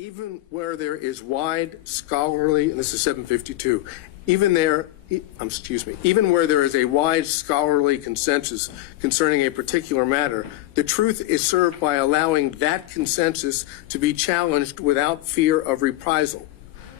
even where there is wide scholarly, and this is 752, even where there is a wide scholarly consensus concerning a particular matter, the truth is served by allowing that consensus to be challenged without fear of reprisal.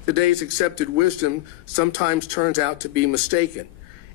Today's accepted wisdom sometimes turns out to be mistaken,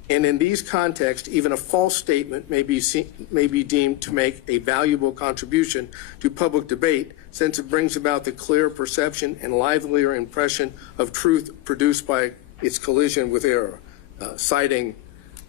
and in these contexts, even a false statement may be deemed to make a valuable contribution to public debate, since it brings about the clear perception and livelier impression of truth produced by its collision with error, citing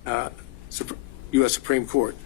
U.S. Supreme Court.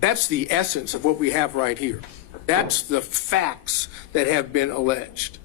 That's the essence of what we have right here. That's the facts that have been alleged.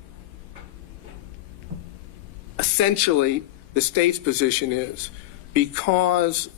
Essentially, the state's position is because,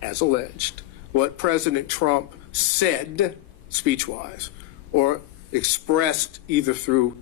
as alleged, what President Trump said speech-wise or expressed either through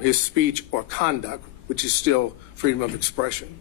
his speech or conduct, which is still freedom of expression,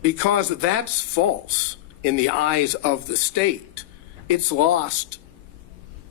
because that's false in the eyes of the state, it's lost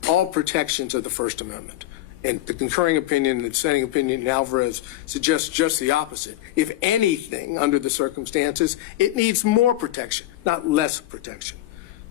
all protections of the First Amendment. And the concurring opinion and the dissenting opinion in Alvarez suggests just the opposite. If anything, under the circumstances, it needs more protection, not less protection.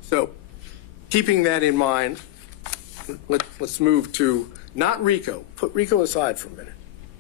So, keeping that in mind, let's move to not RICO. Put RICO aside for a minute.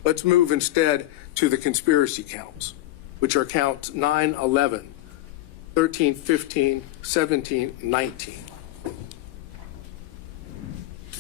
Let's move instead to the conspiracy counts, which are counts 9, 11, 13, 15, 17, 19.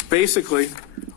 Basically,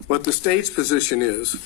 what the state's position is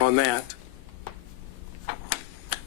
on that,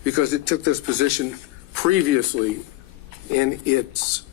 because it took this position previously in its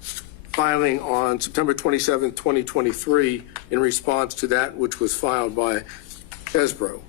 filing on September 27, 2023, in response to that which was filed by Chesbrough.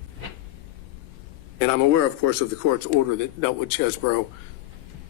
And I'm aware, of course, of the court's order that dealt with Chesbrough,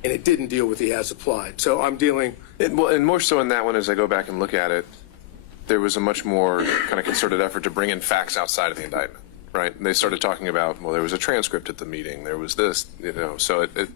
and it didn't deal with the as applied. So I'm dealing. Well, and more so in that one, as I go back and look at it, there was a much more kind of concerted effort to bring in facts outside of the indictment, right? And they started talking about, well, there was a transcript at the meeting, there was this, so it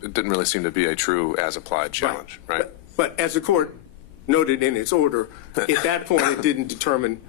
didn't really seem to be a true as applied challenge, right? But as the court noted in its order, at that point it didn't determine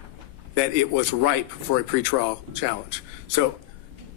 that it was ripe for a pretrial challenge. So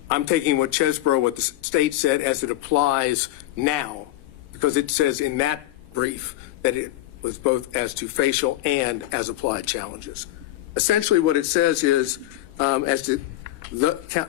I'm taking what Chesbrough, what the state said as it applies now, because it says in that brief that it was both as to facial and as applied challenges. Essentially what it says is, as to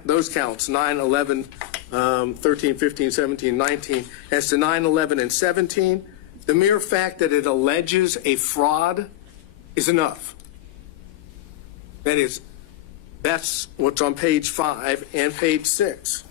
those counts, 9, 11, 13, 15, 17, 19, as to 9, 11, and 17, the mere fact that it alleges a fraud is enough. That is, that's what's on page 5 and page 6.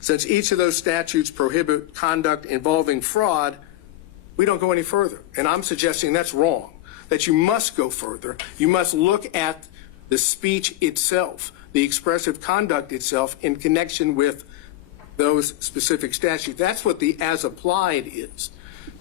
Since each of those statutes prohibit conduct involving fraud, we don't go any further. And I'm suggesting that's wrong, that you must go further. You must look at the speech itself, the expressive conduct itself in connection with those specific statutes. That's what the as applied is.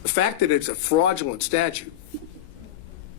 The fact that it's a fraudulent statute,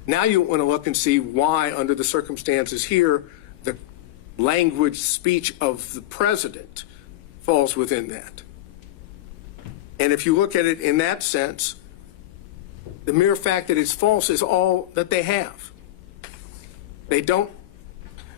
now you want to look and see why, under the circumstances here, the language speech of the president falls within that. And if you look at it in that sense, the mere fact that it's false is all that they have.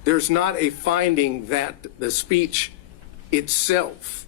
There's not a finding that the speech itself,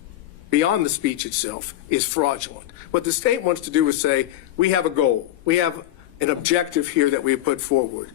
beyond the speech itself, is fraudulent. What the state wants to do is say, we have a goal. We have an objective here that we have put forward.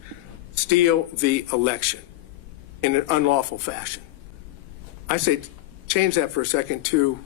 Steal the election in an unlawful fashion. I say change that for a second to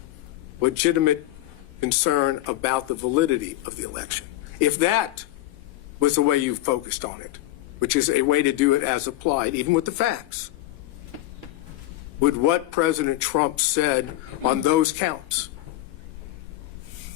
legitimate concern about the validity of the election. If that was the way you focused on it, which is a way to do it as applied, even with the facts, would what President Trump said on those counts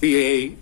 be a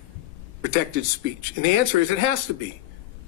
protected speech? And the answer is it has to be,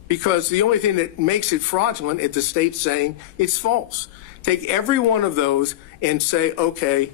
because the only thing that makes it fraudulent is the state saying it's false. Take every one of those and say, okay,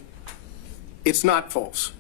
it's not false.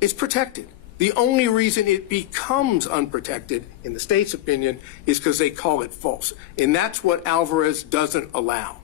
It's protected. The only reason it becomes unprotected, in the state's opinion, is because they call it false. And that's what Alvarez doesn't allow.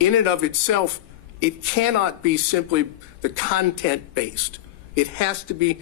In and of itself, it cannot be simply the content-based. It has to be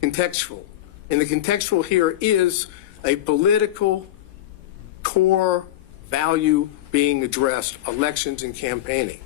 contextual. And the contextual here is a political core value being addressed, elections and campaigning.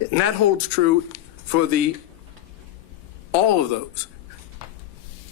And that holds true for all of those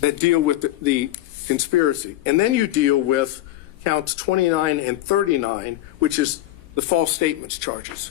that deal with the conspiracy. And then you deal with counts 29 and 39, which is the false statements charges.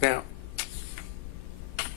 Now,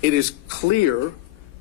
it is clear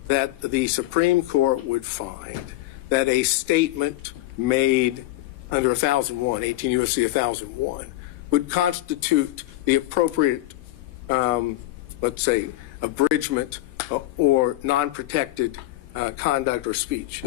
that the Supreme Court would find that a statement made under 1001, 18 U.S.C. 1001, would constitute the appropriate, let's say, abridgment or non-protected conduct or speech.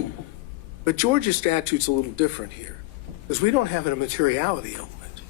But Georgia's statute's a little different here, because we don't have a materiality element.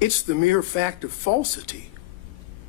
It's the mere fact of falsity,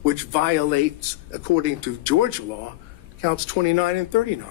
which violates, according to Georgia law, counts 29 and 39.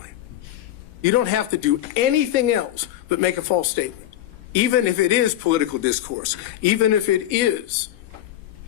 You don't have to do anything else but make a false statement, even if it is political discourse, even if it is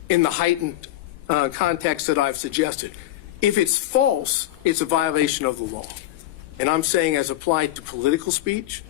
in the heightened context that I've suggested. If it's false, it's a violation of the law. And I'm saying, as applied to political speech,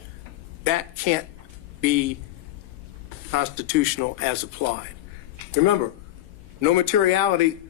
that can't be constitutional as applied. Remember, no materiality,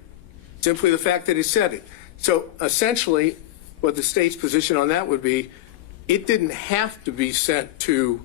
simply the fact that he said it. So essentially, what the state's position on that would be, it didn't have to be sent to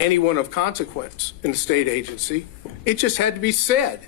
anyone of consequence in the state agency. It just had to be said.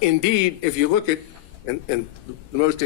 Indeed, if you look at, and the most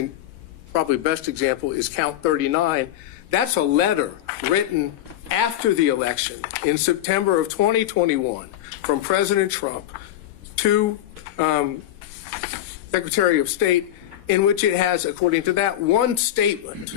probably best example is count 39, that's a letter written after the election in September of 2021 from President Trump to Secretary of State, in which it has, according to that, one statement.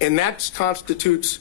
And that constitutes,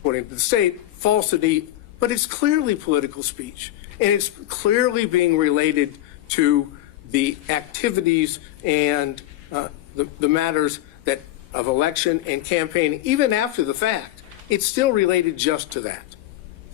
according to the state, falsity, but it's clearly political speech. And it's clearly being related to the activities and the matters that of election and campaigning, even after the fact. It's still related just to that.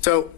So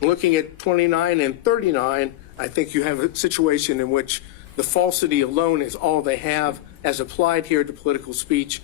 looking at 29 and 39, I think you have a situation in which the falsity alone is all they have as applied here to political speech.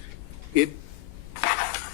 It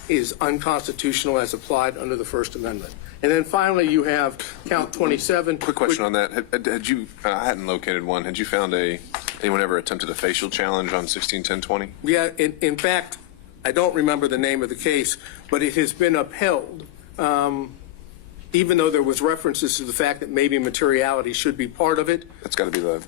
is unconstitutional as applied under the First Amendment. And then finally, you have count 27. Quick question on that. Had you, I hadn't located one. Had you found anyone ever attempted a facial challenge on 161020? Yeah, in fact, I don't remember the name of the case, but it has been upheld, even though there was references to the fact that maybe materiality should be part of it. That's got to be the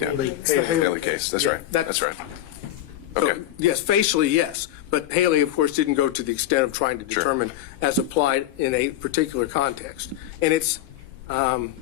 Haley case. That's right. That's right. Okay. So, yes, facially, yes. But Haley, of course, didn't go to the extent of trying to determine as applied in a particular context. And it's, again,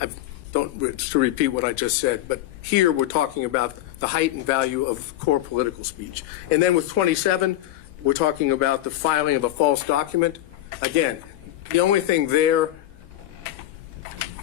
I don't to repeat what I just said, but here we're talking about the heightened value of core political speech. And then with 27, we're talking about the filing of a false document. Again, the only thing there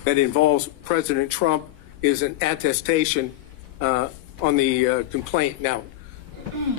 that involves President Trump is an attestation on the complaint. Now,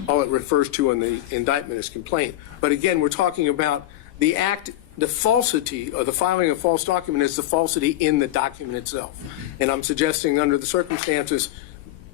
all it refers to in the indictment is complaint. But again, we're talking about the act, the falsity, or the filing of false document is the falsity in the document itself. And I'm suggesting under the circumstances,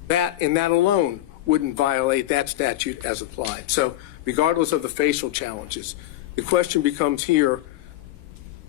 that and that alone wouldn't violate that statute as applied. So regardless of the facial challenges, the question becomes here,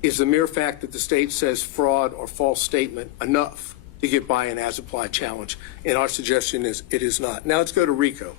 is the mere fact that the state says fraud or false statement enough to get by an as-applied challenge? And our suggestion is it is not. Now let's go to RICO.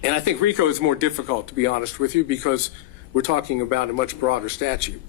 And I think RICO is more difficult, to be honest with you, because we're talking about a much broader statute.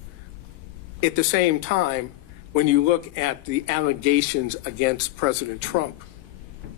At the same time, when you look at the allegations against President Trump,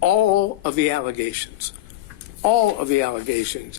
all of the allegations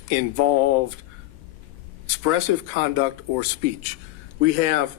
involved expressive conduct or speech. We have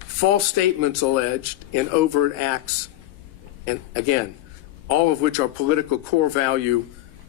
false statements alleged in overt acts, and again, all of which are political core value,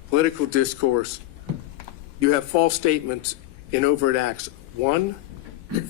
political discourse. You have false statements in overt acts 1,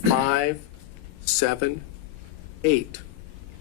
5, 7, 8,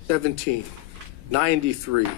17, 93,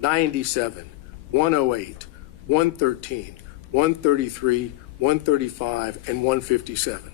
97, 108, 113, 133, 135, and 157.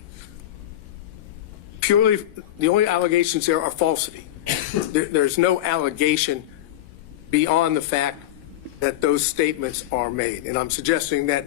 Purely, the only allegations there are falsity. There's no allegation beyond the fact that those statements are made. And I'm suggesting that,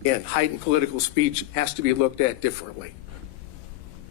again, heightened political speech has to be looked at differently.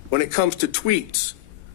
When it comes to tweets,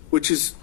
which is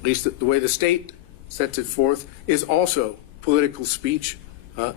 at least the way the state sets it forth, is also political speech,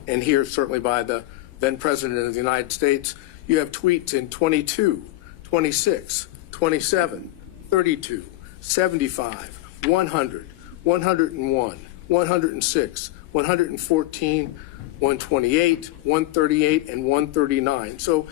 and here certainly by the then President of the United States. You have tweets in 22, 26, 27, 32, 75, 100, 101, 106, 114, 128, 138, and 139. So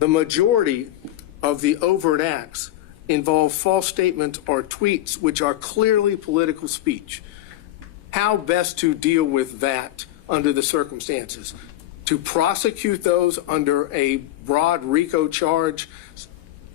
the majority of the overt acts involve false statements or tweets which are clearly political speech. How best to deal with that under the circumstances? To prosecute those under a broad RICO charge,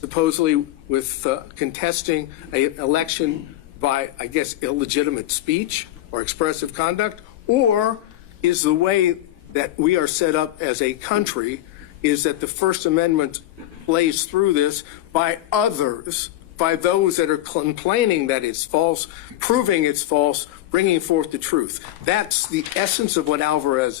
supposedly with contesting an election by, I guess, illegitimate speech or expressive conduct? Or is the way that we are set up as a country is that the First Amendment plays through this by others, by those that are complaining that it's false, proving it's false, bringing forth the truth? That's the essence of what Alvarez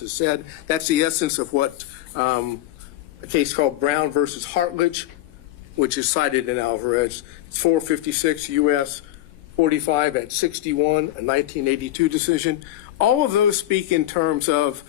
has said. That's the essence of what a case called Brown versus Hartledge, which is cited in Alvarez. It's 456 U.S. 45 at 61, a 1982 decision. All of those speak in terms of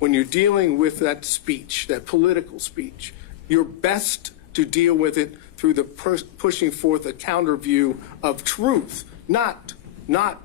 when you're dealing with that speech, that political speech, you're best to deal with it through the pushing forth a counter view of truth, not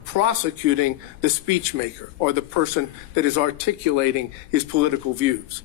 prosecuting the speech maker or the person that is articulating his political views.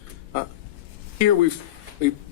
Here we've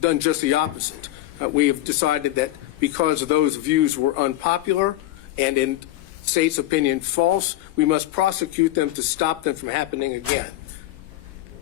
done just the opposite. We have decided that because those views were unpopular and in state's opinion false, we must prosecute them to stop them from happening again,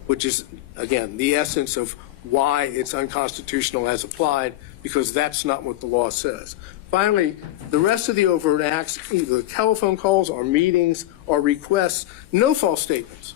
which is, again, the essence of why it's unconstitutional as applied, because that's not what the law says. Finally, the rest of the overt acts, either telephone calls or meetings or requests, no false statements.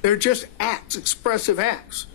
They're just acts, expressive acts.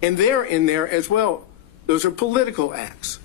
And they're in there as well. Those are political acts.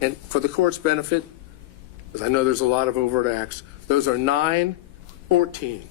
And for the court's benefit, because I know there's a lot of overt acts, those are 9, 14,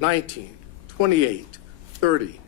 19, 28, 30,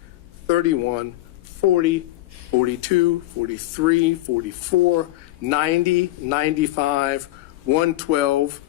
31, 40, 42, 43, 44, 90, 95, 112.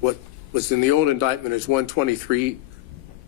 What was in the old indictment is 123,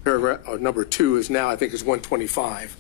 paragraph, or number 2 is now, I think, is 125.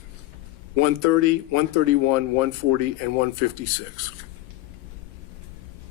130, 131, 140, and 156.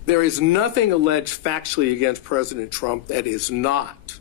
There is nothing alleged factually against President Trump that is not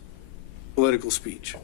political speech.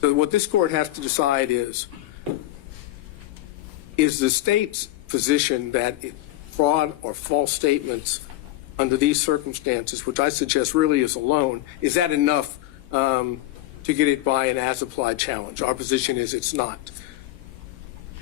So what this court has to decide is the state's position that fraud or false statements under these circumstances, which I suggest really is alone, is that enough to get it by an as-applied challenge? Our position is it's not.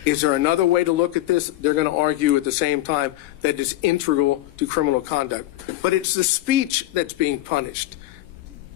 Is there another way to look at this? They're going to argue at the same time that it's integral to criminal conduct. But it's the speech that's being punished.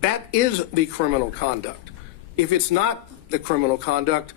That is the criminal conduct. If it's not the criminal conduct,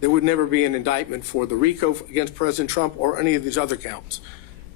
there would never be an indictment for the RICO against President Trump or any of these other counts.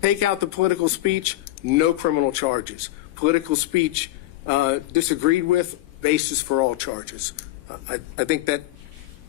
Take out the political speech, no criminal charges. Political speech disagreed with, basis for all charges. I think that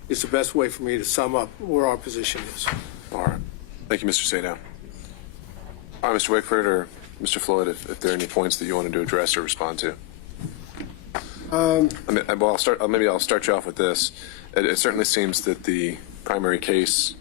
is the best way for me to sum up where our position is. All right. Thank you, Mr. Sadow. All right, Mr. Wickford or Mr. Floyd, if there are any points that you wanted to address or respond to. Maybe I'll start you off with this. It certainly seems that the primary case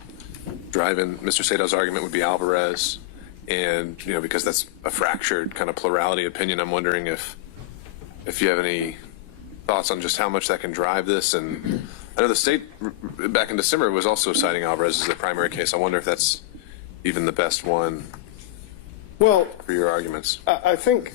driving Mr. Sadow's argument would be Alvarez, and because that's a fractured kind of plurality opinion, I'm wondering if you have any thoughts on just how much that can drive this. And I know the state back in December was also citing Alvarez as the primary case. I wonder if that's even the best one for your arguments. I think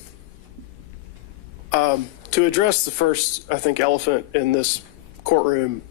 to address the first, elephant in this courtroom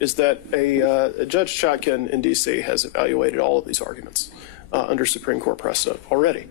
is that a Judge Chotkin in D.C. has evaluated all of these arguments under Supreme Court precedent already.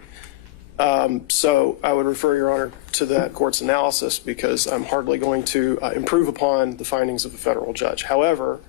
So I would refer, Your Honor, to that court's analysis because I'm hardly going to improve upon the findings of a federal judge. However,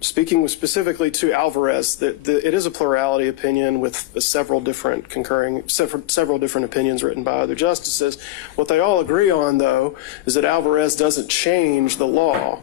speaking specifically to Alvarez, it is a plurality opinion with several different opinions written by other justices. What they all agree on, though, is that Alvarez doesn't change the law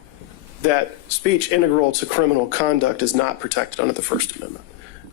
that speech integral to criminal conduct is not protected under the First Amendment,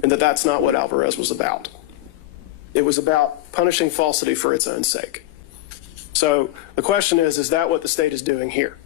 and that that's not what Alvarez was about. It was about punishing falsity for its own sake. So the question is that what the state is doing here?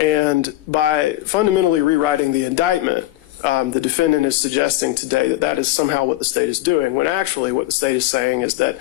And by fundamentally rewriting the indictment, the defendant is suggesting today that that is somehow what the state is doing, when actually what the state is saying is that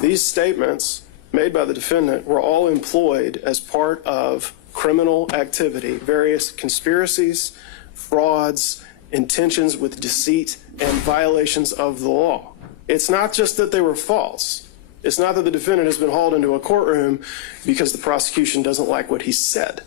these statements made by the defendant were all employed as part of criminal activity, various conspiracies, frauds, intentions with deceit, and violations of the law. It's not just that they were false. It's not that the defendant has been hauled into a courtroom because the prosecution doesn't like what he said.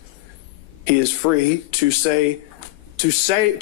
He is free to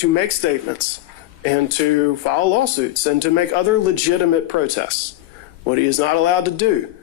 make statements and to file lawsuits and to make other legitimate protests. What he is not allowed to do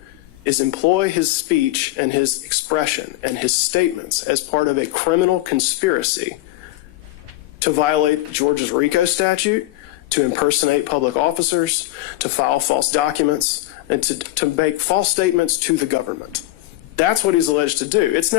is employ his speech and his expression and his statements as part of a criminal conspiracy to violate Georgia's RICO statute, to impersonate public officers, to file false documents, and to make false statements to the government. That's what he's alleged to do. He's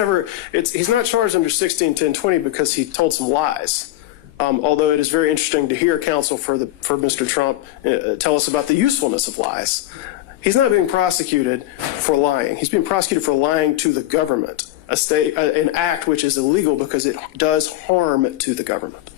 not charged under 16-10-20 because he told some lies. Although it is very interesting to hear counsel for Mr. Trump tell us about the usefulness of lies. He's not being prosecuted for lying. He's being prosecuted for lying to the government, an act which is illegal because it does harm to the government.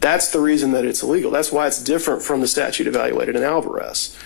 That's the reason that it's illegal. That's why it's different from the statute evaluated in Alvarez.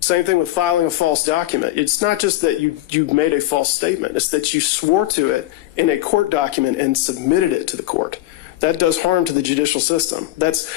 Same thing with filing a false document. It's not just that you made a false statement. It's that you swore to it in a court document and submitted it to the court. That does harm to the judicial system. That's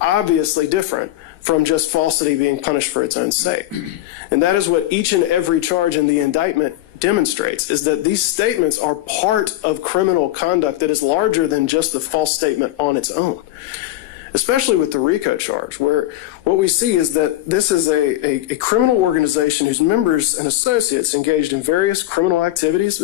obviously different from just falsity being punished for its own sake. And that is what each and every charge in the indictment demonstrates, is that these statements are part of criminal conduct that is larger than just the false statement on its own. Especially with the RICO charge, where what we see is that this is a criminal organization whose members and associates engaged in various criminal activities,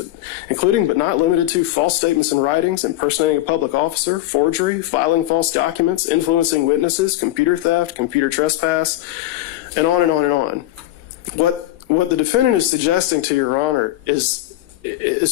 including but not limited to false statements and writings, impersonating a public officer, forgery, filing false documents, influencing witnesses, computer theft, computer trespass, and on and on and on. What the defendant is suggesting to Your Honor is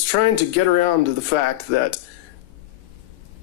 trying to get around to the fact that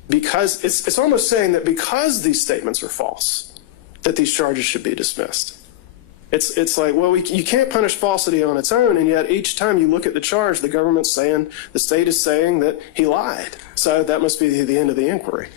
because it's almost saying that because these statements are false, that these charges should be dismissed. It's like, well, you can't punish falsity on its own, and yet each time you look at the charge, the government's saying, the state is saying that he lied. So that must be the end of the inquiry.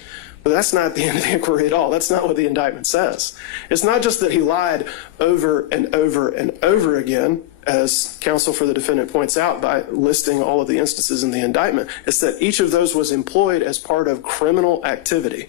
But that's not the end of the inquiry at all. That's not what the indictment says. It's not just that he lied over and over and over again, as counsel for the defendant points out by listing all of the instances in the indictment. It's that each of those was employed as part of criminal activity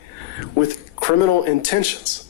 with criminal intentions.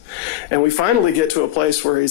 And we finally get to a place where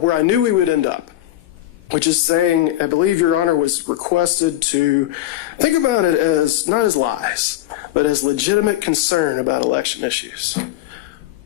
where I knew we would end up, which is saying, I believe Your Honor was requested to think about it as not as lies, but as legitimate concern about election issues.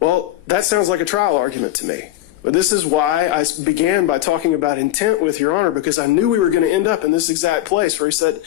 Well, that sounds like a trial argument to me. But this is why I began by talking about intent with Your Honor, because I knew we were going to end up in this exact place where he said,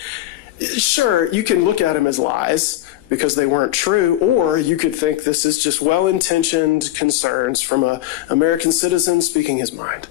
sure, you can look at them as lies because they weren't true, or you could think this is just well-intentioned concerns from an American citizen speaking his mind.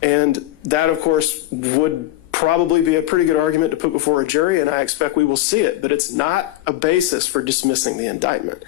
And that, of course, would probably be a pretty good argument to put before a jury, and I expect we will see it, but it's not a basis for dismissing the indictment.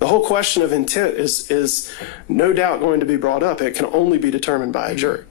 The whole question of intent is no doubt going to be brought up. It can only be determined by a jury.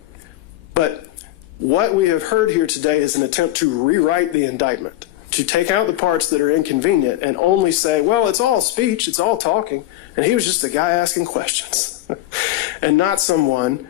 But what we have heard here today is an attempt to rewrite the indictment, to take out the parts that are inconvenient and only say, well, it's all speech, it's all talking, and he was just a guy asking questions, and not someone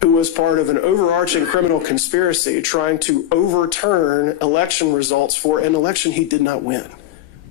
who was part of an overarching criminal conspiracy trying to overturn election results for an election he did not win,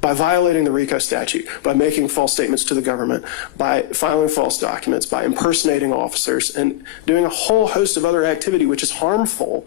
by violating the RICO statute, by making false statements to the government, by filing false documents, by impersonating officers, and doing a whole host of other activity which is harmful,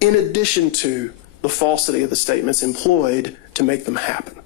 in addition to the falsity of the statements employed to make them happen.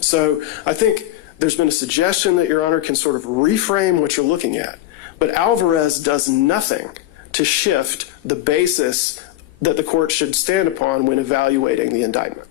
So I think there's been a suggestion that Your Honor can sort of reframe what you're looking at, but Alvarez does nothing to shift the basis that the court should stand upon when evaluating the indictment.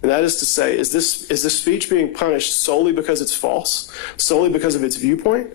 And that is to say, is this speech being punished solely because it's false, solely because of its viewpoint,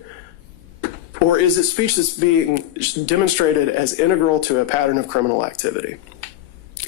or is it speech that's being demonstrated as integral to a pattern of criminal activity?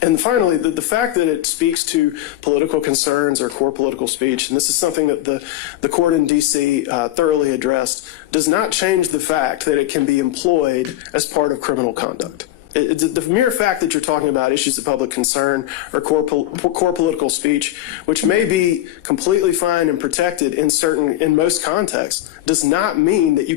And finally, the fact that it speaks to political concerns or core political speech, and this is something that the court in D.C. Thoroughly addressed, does not change the fact that it can be employed as part of criminal conduct. The mere fact that you're talking about issues of public concern or core political speech, which may be completely fine and protected in most contexts, does not mean that you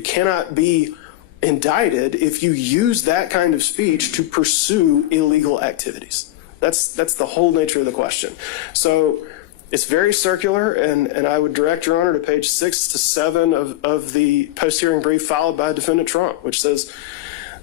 cannot be indicted if you use that kind of speech to pursue illegal activities. That's the whole nature of the question. So it's very circular, and I would direct Your Honor to page 6 to 7 of the post-hearing brief filed by Defendant Trump, which says,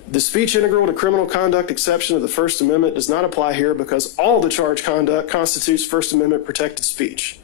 the speech integral to criminal conduct exception of the First Amendment does not apply here because all the charged conduct constitutes First Amendment protected speech.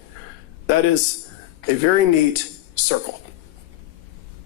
That is a very neat circle.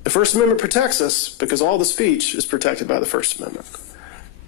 The First Amendment protects us because all the speech is protected by the First Amendment.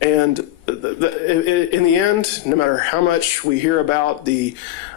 And in the end, no matter how much we hear about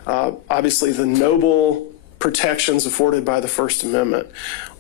obviously the noble protections afforded by the First Amendment,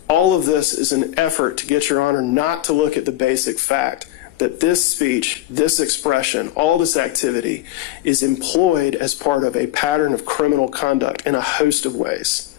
all of this is an effort to get Your Honor not to look at the basic fact that this speech, this expression, all this activity is employed as part of a pattern of criminal conduct in a host of ways.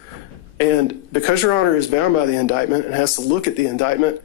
And because Your Honor is bound by the indictment and has to look at the indictment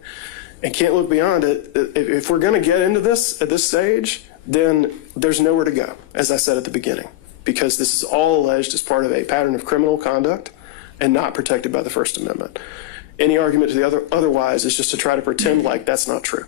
and can't look beyond it, if we're going to get into this at this stage, then there's nowhere to go, as I said at the beginning, because this is all alleged as part of a pattern of criminal conduct and not protected by the First Amendment. Any argument to the otherwise is just to try to pretend like that's not true.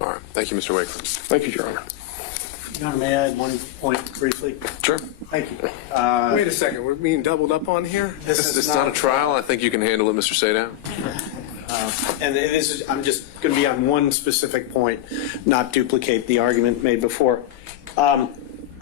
All right. Thank you, Mr. Wakeland. Thank you, Your Honor. Your Honor, may I add one point briefly? Sure. Thank you. Wait a second, we're being doubled up on here? This is not a trial. I think you can handle it, Mr. Sadow. And this is, I'm just going to be on one specific point, not duplicate the argument made before.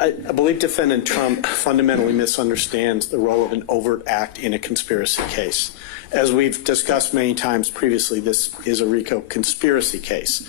I believe Defendant Trump fundamentally misunderstands the role of an overt act in a conspiracy case. As we've discussed many times previously, this is a RICO conspiracy case.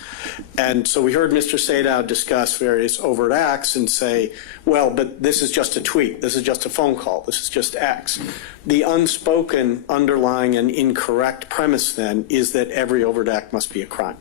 And so we heard Mr. Sadow discuss various overt acts and say, well, but this is just a tweet, this is just a phone call, this is just X. The unspoken underlying and incorrect premise then is that every overt act must be a crime.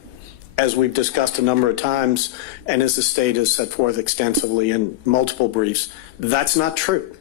As we've discussed a number of times, and as the state has set forth extensively in multiple briefs, that's not true.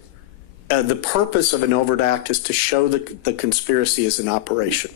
The purpose of an overt act is to show that the conspiracy is an operation.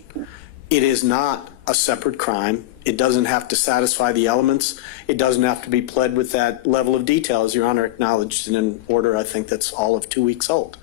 It is not a separate crime. It doesn't have to satisfy the elements. It doesn't have to be pled with that level of detail, as Your Honor acknowledged in an order I think that's all of 2 weeks old.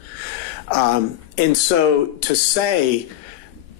And so to say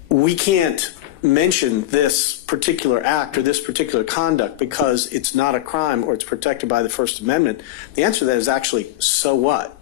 we can't mention this particular act or this particular conduct because it's not a crime or it's protected by the First Amendment, the answer to that is actually, so what?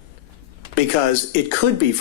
Because it could be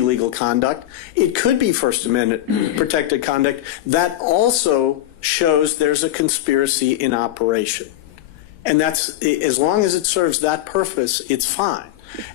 legal conduct, it could be First Amendment protected conduct that also shows there's a conspiracy in operation. And that's, as long as it serves that purpose, it's fine.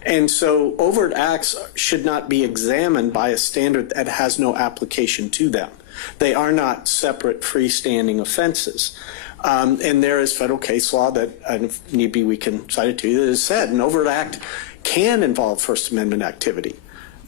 And so overt acts should not be examined by a standard that has no application to them. They are not separate freestanding offenses. And there is federal case law that, if need be, we can cite it to you, that has said an overt act can involve First Amendment activity.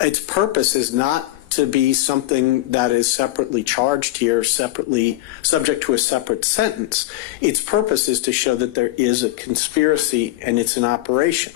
Its purpose is not to be something that is separately charged here, separately subject to a separate sentence. Its purpose is to show that there is a conspiracy and it's an operation.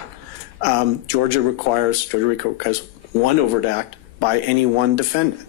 Georgia RICO requires one overt act by any one defendant.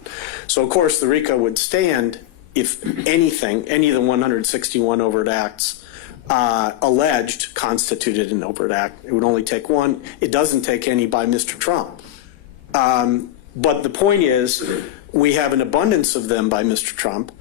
So, of course, the RICO would stand if anything, any of the 161 overt acts alleged constituted an overt act. It would only take one. It doesn't take any by Mr. Trump. But the point is, we have an abundance of them by Mr. Trump,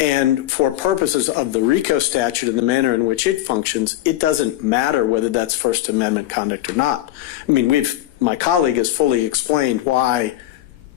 and for purposes of the RICO statute and the manner in which it functions, it doesn't matter whether that's First Amendment conduct or not. I mean, my colleague has fully explained why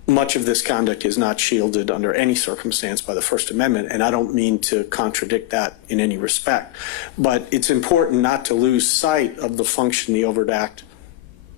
much of this conduct is not shielded under any circumstance by the First Amendment, and I don't mean to contradict that in any respect. But it's important not to lose sight of the function the overt act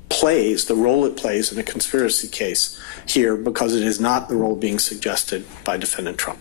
plays, the role it plays in a conspiracy case here, because it is not the role being suggested by Defendant Trump.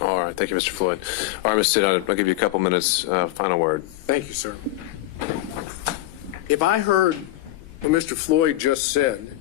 All right. Thank you, Mr. Floyd. All right, Mr. Sadow, I'll give you a couple minutes. Final word. Thank you, sir. If I heard what Mr. Floyd just said,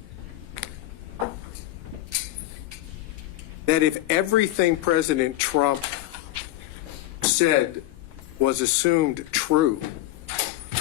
that if everything President Trump said was assumed true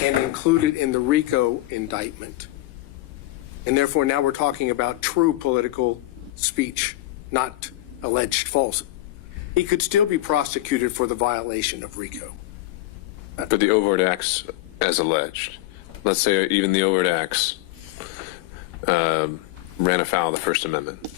and included in the RICO indictment, and therefore now we're talking about true political speech, not alleged false, he could still be prosecuted for the violation of RICO. But the overt acts as alleged, let's say even the overt acts ran afoul of the First Amendment.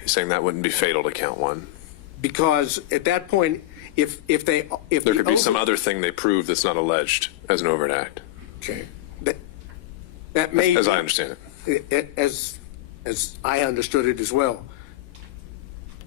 He's saying that wouldn't be fatal to count one. Because at that point, if There could be some other thing they prove that's not alleged as an overt act, Okay. That may as I understand it. As I understood it as well.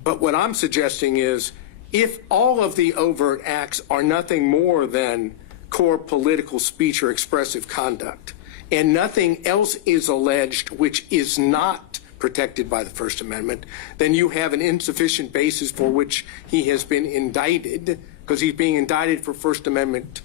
But what I'm suggesting is, if all of the overt acts are nothing more than core political speech or expressive conduct, and nothing else is alleged which is not protected by the First Amendment, then you have an insufficient basis for which he has been indicted, because he's being indicted for First Amendment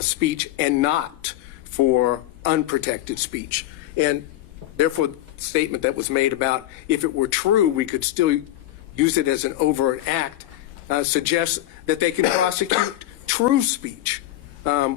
speech and not for unprotected speech. And therefore, the statement that was made about if it were true, we could still use it as an overt act, suggests that they can prosecute true speech,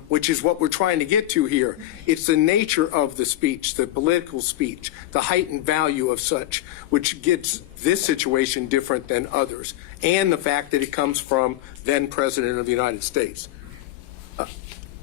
which is what we're trying to get to here. It's the nature of the speech, the political speech, the heightened value of such, which gets this situation different than others, and the fact that it comes from then President of the United States.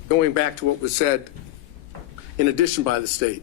Going back to what was said in addition by the state,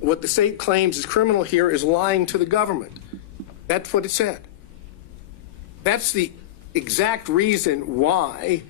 what the state claims is criminal here is lying to the government. That's what it said. That's the exact reason why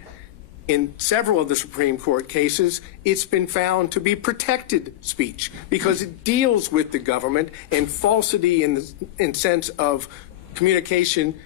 in several of the Supreme Court cases, it's been found to be protected speech because it deals with the government, and falsity in sense of communication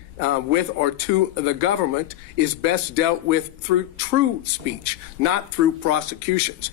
with or to the government is best dealt with through true speech, not through prosecutions,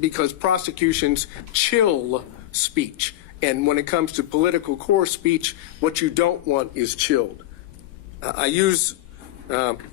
because prosecutions chill speech. And when it comes to political core speech, what you don't want is chilled.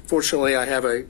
Fortunately, I have a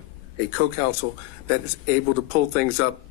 co-counsel that is able to pull things up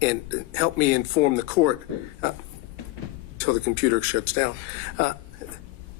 and help me inform the court until the computer shuts down.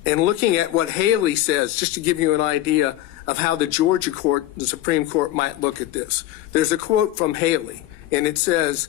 And looking at what Haley says, just to give you an idea of how the Georgia court, the Supreme Court, might look at this. There's a quote from Haley, and it says,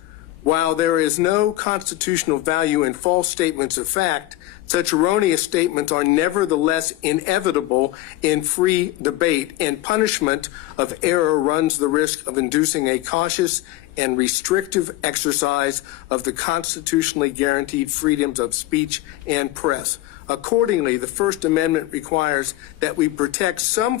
"While there is no constitutional value in false statements of fact, such erroneous statements are nevertheless inevitable in free debate, and punishment of error runs the risk of inducing a cautious and restrictive exercise of the constitutionally guaranteed freedoms of speech and press. Accordingly, the First Amendment requires that we protect some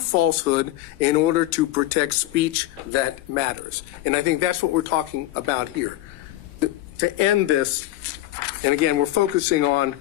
falsehood in order to protect speech that matters." And I think that's what we're talking about here. To end this, and again, we're focusing on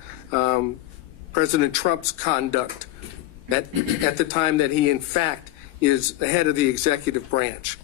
President Trump's conduct at the time that he, in fact, is the head of the executive branch.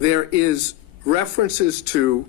There is references to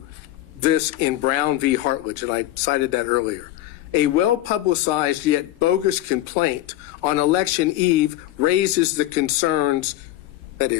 this in Brown v. Hartledge, and I cited that earlier. A well-publicized yet bogus complaint on election eve raises the concerns that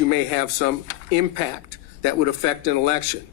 you may have some impact that would affect an election.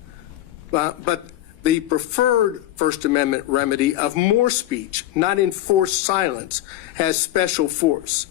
But the preferred First Amendment remedy of more speech, not enforced silence, has special force.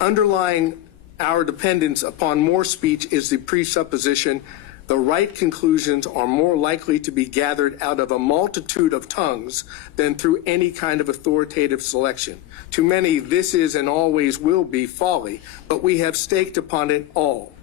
Underlying our dependence upon more speech is the presupposition the right conclusions are more likely to be gathered out of a multitude of tongues than through any kind of authoritative selection. To many, this is and always will be folly, but we have staked upon it all.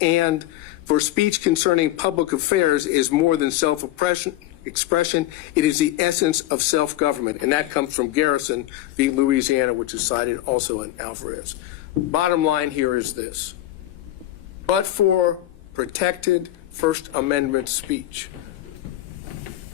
And for speech concerning public affairs is more than self-expression, it is the essence of self-government. And that comes from Garrison v. Louisiana, which is cited also in Alvarez. Bottom line here is this. But for protected First Amendment speech,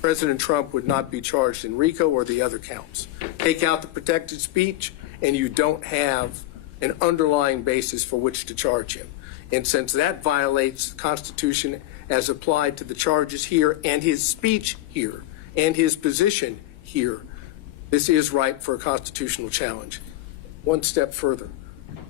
President Trump would not be charged in RICO or the other counts. Take out the protected speech, and you don't have an underlying basis for which to charge him. And since that violates the Constitution as applied to the charges here and his speech here and his position here, this is ripe for a constitutional challenge. One step further.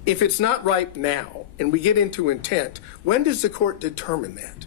If it's not ripe now and we get into intent, when does the court determine that?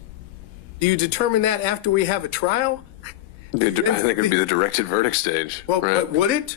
Do you determine that after we have a trial? I think it would be the directed verdict stage. Well, right? but would it?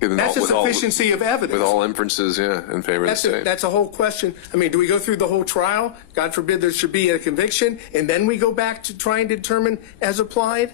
That's a sufficiency of evidence. With all inferences, in favor of the state. That's a whole question. I mean, do we go through the whole trial? God forbid there should be a conviction, and then we go back to try and determine as applied?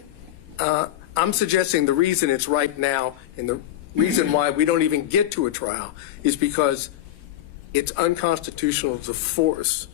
I'm suggesting the reason it's ripe now, and the reason why we don't even get to a trial, is because it's unconstitutional to force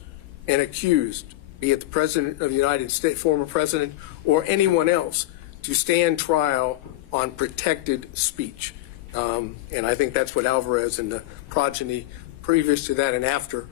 an accused, be it the President of the United States, former President, or anyone else, to stand trial on protected speech. And I think that's what Alvarez and the progeny previous to that and after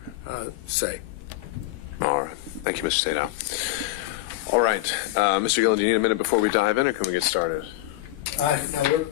say. All right. Thank you, Mr. Sadow. All right. Mr. Gillen, do you need a minute before we dive in, or can we get started? No, we're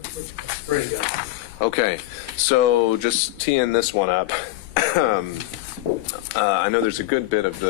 ready to go. Okay. So just teeing this one up. I know there's a good bit of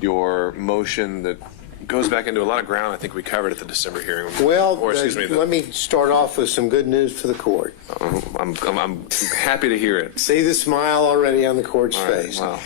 your motion that goes back into a lot of ground I think we covered at the December hearing. Well, let me start off with some good news for the court. I'm happy to hear it. See the smile already on the court's face. Wow.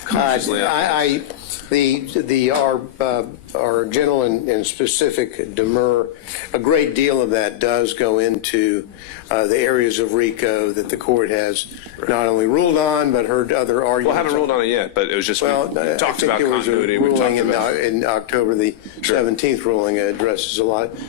Our general and specific Demurrer, a great deal of that does go into the areas of RICO that the court has not only ruled on but heard other arguments. Well, I haven't ruled on it yet, but it was just we talked about continuity. We talked about in October the 17th ruling addresses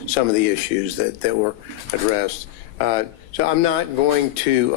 some of the issues that were addressed. So I'm not going to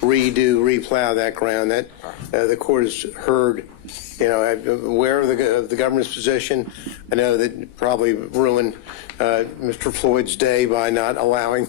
replow that ground. That the court has heard, aware of the government's position. I know that probably ruined Mr. Floyd's day by not allowing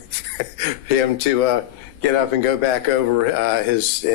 him to get up and go back over his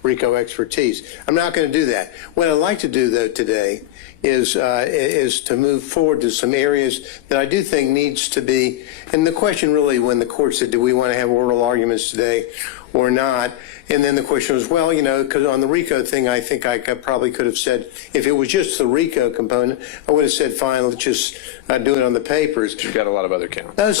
RICO expertise. I'm not going to do that. What I'd like to do, though, today is to move forward to some areas that I do think needs to be, and the question really when the court said, do we want to have oral arguments today or not? And then the question was, well, because on the RICO thing, I think I probably could have said, if it was just the RICO component, I would have said, fine, let's just do it on the papers. You've got a lot of other counts. There's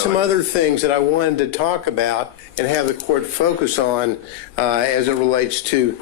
some other things that I wanted to talk about and have the court focus on as it relates to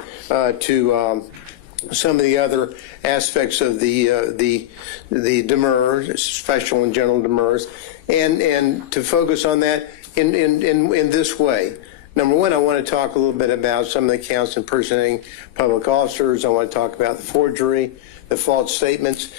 some of the other aspects of the Demurrer, special and general Demurrers, and to focus on that in this way. Number one, I want to talk a little bit about some of the counts impersonating public officers. I want to talk about the forgery, the false statements,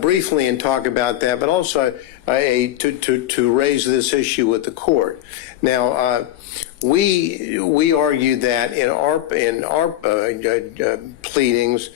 briefly, and talk about that, but also to raise this issue with the court. Now, we argued that in our pleadings,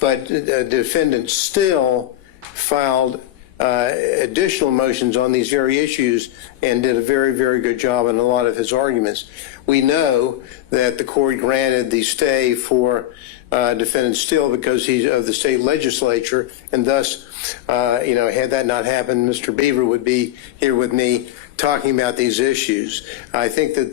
but the defendant still filed additional motions on these very issues and did a very, very good job in a lot of his arguments. We know that the court granted the stay for defendant Still because he's of the state legislature, and thus, had that not happened, Mr. Beaver would be here with me talking about these issues. I think that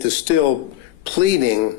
the Still pleading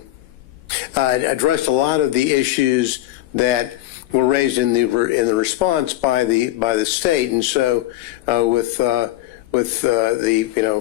addressed a lot of the issues that were raised in the response by the state, and so with the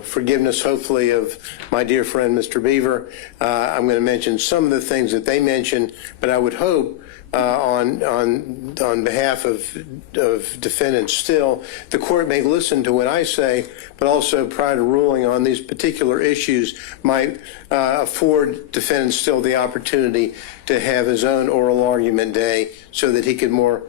forgiveness, hopefully, of my dear friend Mr. Beaver, I'm going to mention some of the things that they mentioned, but I would hope on behalf of defendant Still, the court may listen to what I say, but also prior to ruling on these particular issues might afford defendant Still the opportunity to have his own oral argument day so that he could more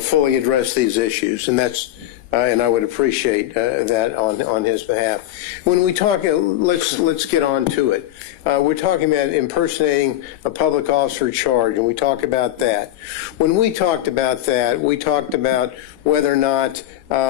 fully address these issues. And that's and I would appreciate that on his behalf. When we talk, let's get on to it. We're talking about impersonating a public officer charge, and we talk about that. When we talked about that, we talked about whether or not the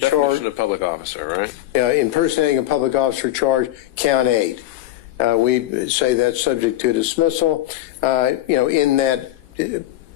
charge. Definition of public officer, right? Impersonating a public officer charge, count 8. We say that's subject to dismissal. In that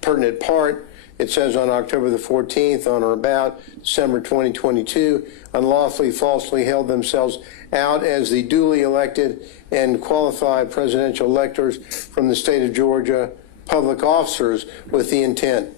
pertinent part, it says on October the 14th, on or about December 2022, unlawfully, falsely held themselves out as the duly elected and qualified presidential electors from the state of Georgia, public officers with the intent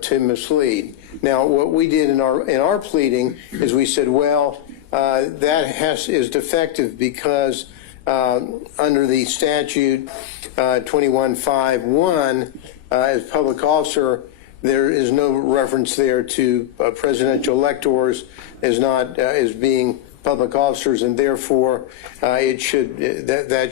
to mislead. Now, what we did in our pleading is we said, well, that is defective because under the statute 2151, as public officer, there is no reference there to presidential electors as being public officers, and therefore that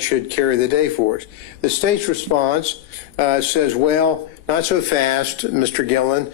should carry the day for us. The state's response says, well, not so fast, Mr. Gillen.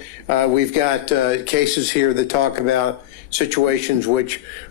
We've got cases here that talk about situations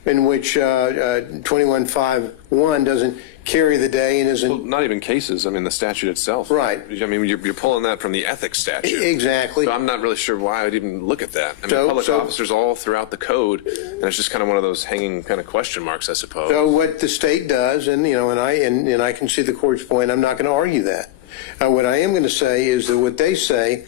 in which 2151 doesn't carry the day and isn't. Well, not even cases. I mean, the statute itself. Right. I mean, you're pulling that from the ethics statute. Exactly. So I'm not really sure why I'd even look at that. I mean, public officers all throughout the code, and it's just kind of one of those hanging kind of question marks, I suppose. So what the state does, and I can see the court's point. I'm not going to argue that. What I am going to say is that what they say,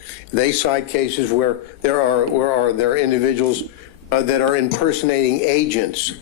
they cite cases where there are individuals that are impersonating agents,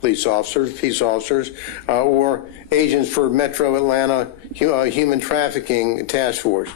police officers, peace officers, or agents for Metro Atlanta Human Trafficking Task Force.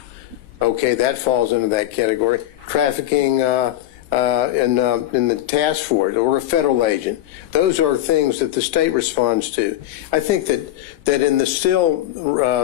Okay, that falls into that category. Trafficking in the task force or a federal agent. Those are things that the state responds to. I think that in the still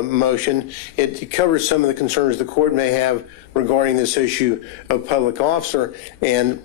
motion, it covers some of the concerns the court may have regarding this issue of public officer and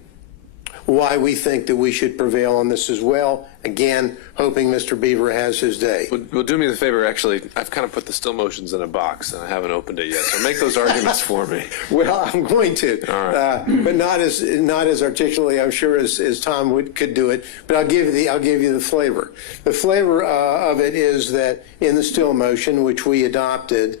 why we think that we should prevail on this as well. Again, hoping Mr. Beaver has his day. Well, do me the favor, actually, I've kind of put the still motions in a box and I haven't opened it yet, so make those arguments for me. Well, I'm going to, but not as articulately, I'm sure, as Tom could do it. But I'll give you the flavor. The flavor of it is that in the still motion, which we adopted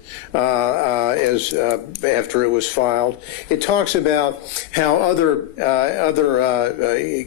after it was filed, it talks about how other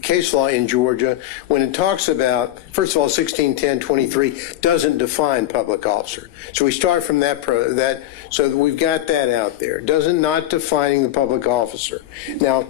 case law in Georgia, when it talks about, first of all, 1610-23 doesn't define public officer. So we start from that, so we've got that out there. Not defining the public officer. Now,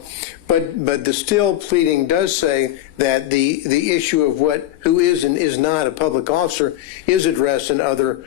but the still pleading does say that the issue of who is and is not a public officer is addressed in other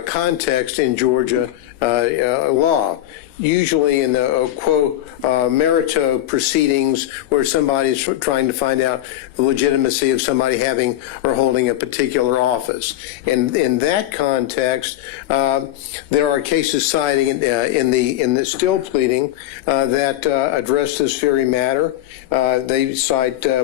contexts in Georgia law. Usually in the quo merito proceedings where somebody's trying to find out the legitimacy of somebody having or holding a particular office. And in that context, there are cases citing in the still pleading that address this very matter. They cite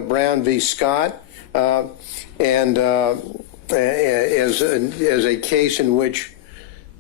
Brown v. Scott and as a case in which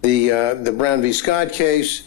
the Brown v. Scott case,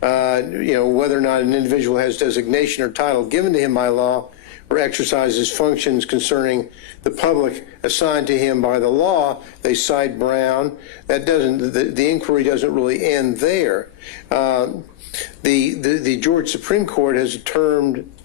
whether or not an individual has designation or title given to him by law or exercises functions concerning the public assigned to him by the law, they cite Brown. That the inquiry doesn't really end there. The Georgia Supreme Court has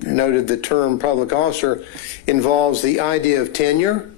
noted the term public officer involves the idea of tenure,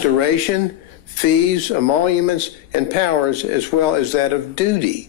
duration, fees, emoluments, and powers, as well as that of duty.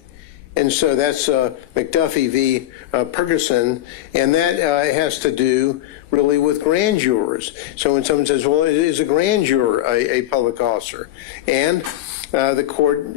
And so that's McDuffie v. Perkerson, and that has to do really with grand jurors. So when someone says, well, is a grand juror a public officer? And the court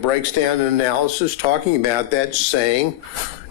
breaks down an analysis talking about that, saying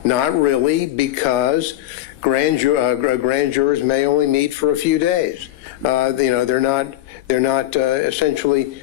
not really, because grand jurors may only meet for a few days. They're not essentially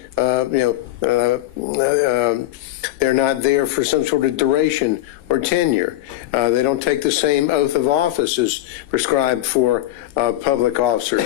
they're not there for some sort of duration or tenure. They don't take the same oath of office as prescribed for public officers,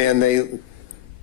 and they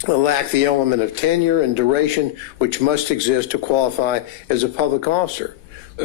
lack the element of tenure and duration which must exist to qualify as a public officer.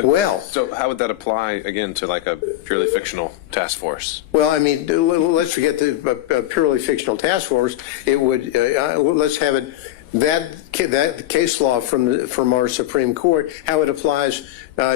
Well, so how would that apply again to like a purely fictional task force? Well, I mean, let's forget the purely fictional task force. It would let's have it that case law from our Supreme Court, how it applies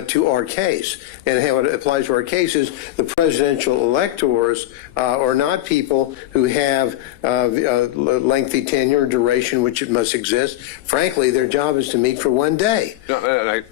to our case, and how it applies to our case is the presidential electors are not people who have lengthy tenure, duration, which it must exist. Frankly, their job is to meet for one day. No,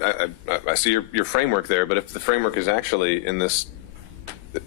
I see your framework there, but if the framework is actually in this,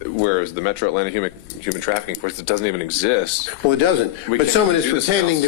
whereas the Metro Atlanta Human Trafficking Force, it doesn't even exist. Well, it doesn't. But someone is pretending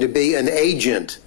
to be an agent.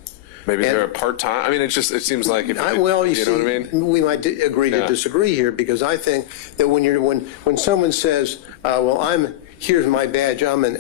Maybe they're a part-time. I mean, it seems like. You know what I mean? We might agree to disagree here, because I think that when someone says, "Well, here's my badge. I'm an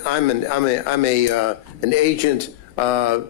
agent of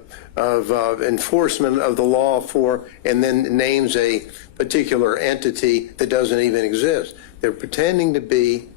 enforcement of the law for," and then names a particular entity that doesn't even exist. They're pretending to be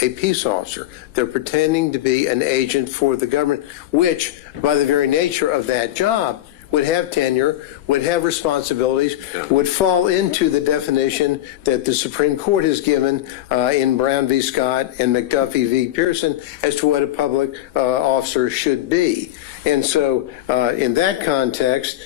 a peace officer. They're pretending to be an agent for the government, which, by the very nature of that job, would have tenure, would have responsibilities, would fall into the definition that the Supreme Court has given in Brown v. Scott and McDuffie v. Pearson as to what a public officer should be. And so, in that context,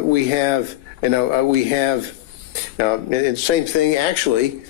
we have, and same thing actually.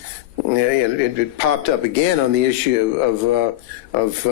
It popped up again on the issue of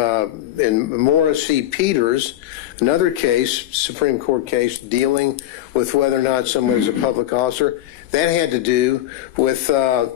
in Morris v. Peters, another case, Supreme Court case, dealing with whether or not someone is a public officer. That had to do with a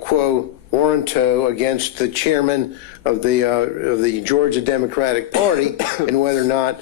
quo warranto against the chairman of the Georgia Democratic Party and whether or not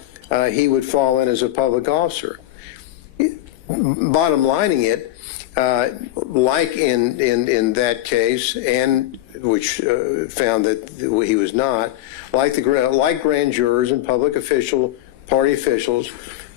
he would fall in as a public officer. Bottom lining it, like in that case, and which found that he was not, like grand jurors and public party officials,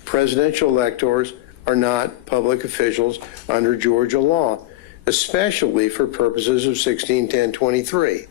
presidential electors are not public officials under Georgia law, especially for purposes of 161023.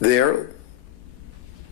Their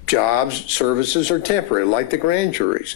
jobs, services are temporary, like the grand juries.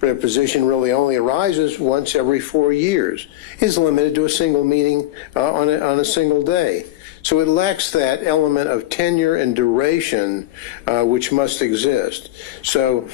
Their position really only arises once every 4 years, is limited to a single meeting on a single day. So it lacks that element of tenure and duration which must exist. So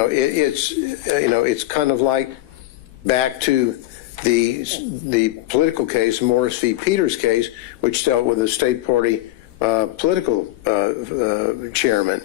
it's kind of like back to the political case, Morris v. Peters case, which dealt with a state party political chairman,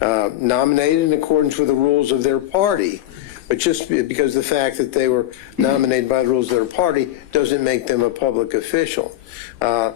nominated in accordance with the rules of their party. But just because the fact that they were nominated by the rules of their party doesn't make them a public official. And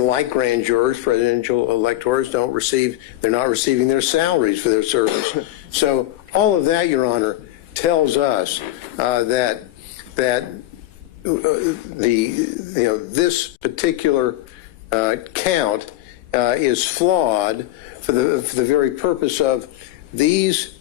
like grand jurors, presidential electors they're not receiving their salaries for their service. So all of that, Your Honor, tells us that this particular count is flawed for the very purpose of these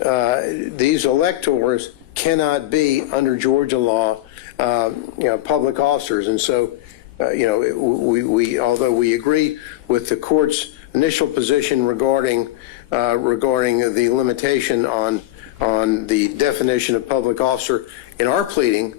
electors cannot be under Georgia law public officers. And so we although we agree with the court's initial position regarding the limitation on the definition of public officer in our pleading,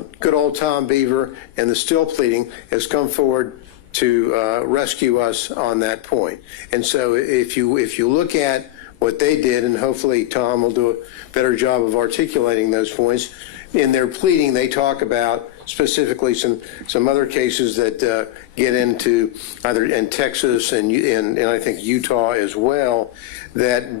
good old Tom Beaver and the Still pleading has come forward to rescue us on that point. And so if you look at what they did, and hopefully Tom will do a better job of articulating those points, in their pleading they talk about specifically some other cases that get into either in Texas and I think Utah as well that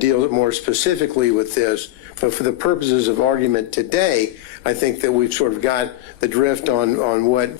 deal more specifically with this. But for the purposes of argument today, I think that we've sort of got the drift on what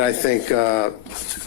I think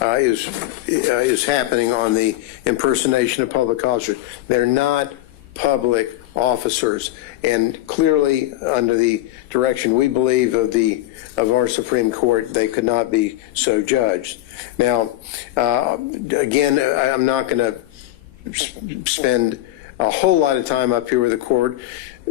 is happening on the impersonation of public officers. They're not public officers, and clearly under the direction we believe of our Supreme Court, they could not be so judged. Now, again, I'm not going to spend a whole lot of time up here with the court,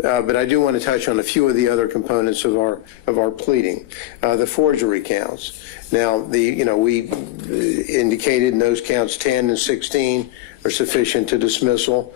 but I do want to touch on a few of the other components of our pleading. The forgery counts. Now, we indicated in those counts 10 and 16 are sufficient to dismissal.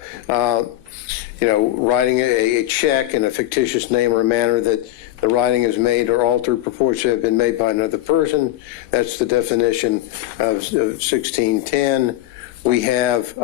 Writing a check in a fictitious name or manner that the writing is made or altered purports to have been made by another person. That's the definition of 1610. We have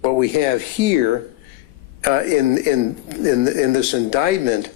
what we have here in this indictment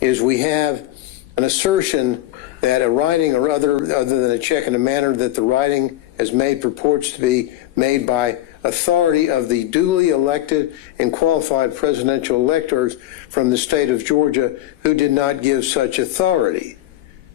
is we have an assertion that a writing or other than a check in a manner that the writing has made purports to be made by authority of the duly elected and qualified presidential electors from the state of Georgia who did not give such authority.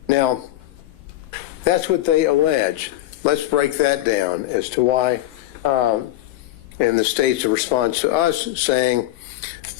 Now, that's what they allege. Let's break that down as to why, and the state's response to us saying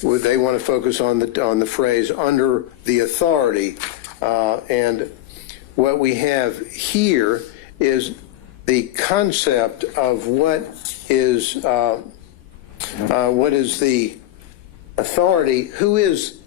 they want to focus on the phrase under the authority, and what we have here is the concept of what is the authority, who is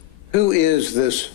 this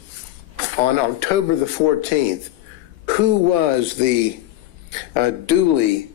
on October the 14th, who was the duly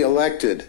elected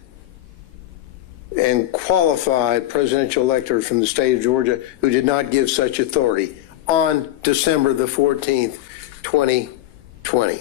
and qualified presidential elector from the state of Georgia who did not give such authority on December the 14th, 2020?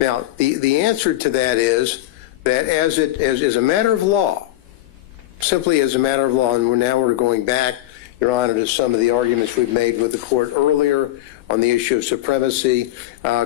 Now, the answer to that is that as a matter of law, simply as a matter of law, and we're going back, Your Honor, to some of the arguments we've made with the court earlier on the issue of supremacy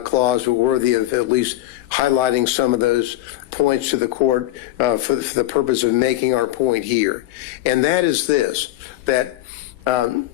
clause, were worthy of at least highlighting some of those points to the court for the purpose of making our point here. And that is this, that, under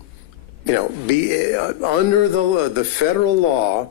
the federal law,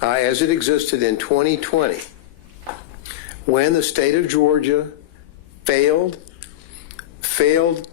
as it existed in 2020, when the state of Georgia failed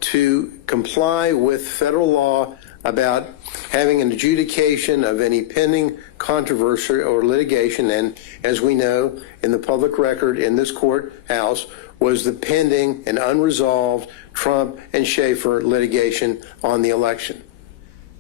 to comply with federal law about having an adjudication of any pending controversy or litigation, and as we know, in the public record in this courthouse was the pending and unresolved Trump and Schaefer litigation on the election.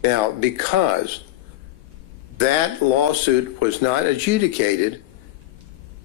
Now, because that lawsuit was not adjudicated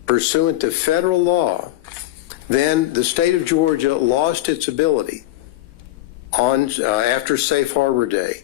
pursuant to federal law, then the state of Georgia lost its ability after Safe Harbor Day,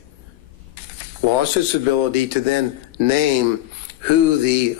lost its ability to then name who the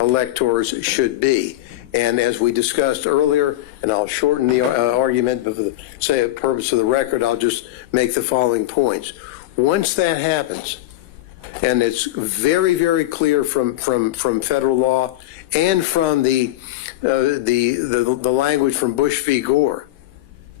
electors should be. And as we discussed earlier, and I'll shorten the argument, but for the purpose of the record, I'll just make the following points. Once that happens, and it's very, very clear from federal law and from the language from Bush v. Gore,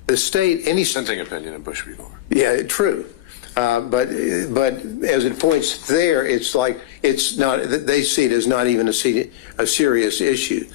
the state, any Dissenting opinion of Bush v. Gore. Yeah, true. But as it points there, it's like it's not. They see it as not even a serious issue,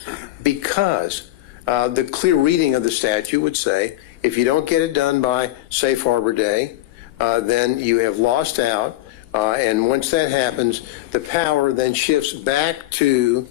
because the clear reading of the statute would say if you don't get it done by Safe Harbor Day, then you have lost out. And once that happens, the power then shifts back to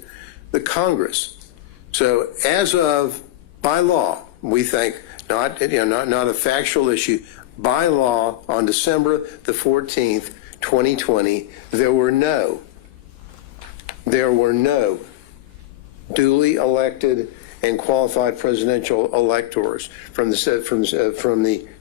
the Congress. So as of by law, we think not a factual issue. By law, on December the 14th, 2020, there were no duly elected and qualified presidential electors from the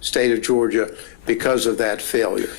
state of Georgia because of that failure.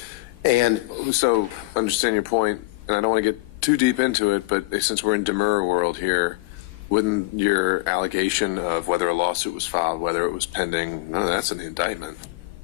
And so, understand your point, and I don't want to get too deep into it, but since we're in Demurrer world here, wouldn't your allegation of whether a lawsuit was filed, whether it was pending, none of that's in the indictment?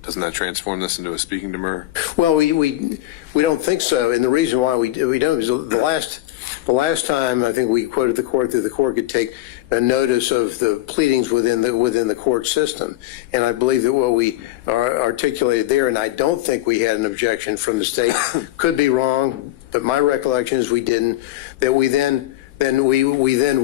Doesn't that transform this into a speaking demurrer? Well, we don't think so, and the reason why we don't is the last time I think we quoted the court that the court could take a notice of the pleadings within the court system, and I believe that what we articulated there, and I don't think we had an objection from the state, could be wrong, but my recollection is we didn't. That we then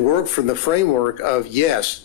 worked from the framework of yes,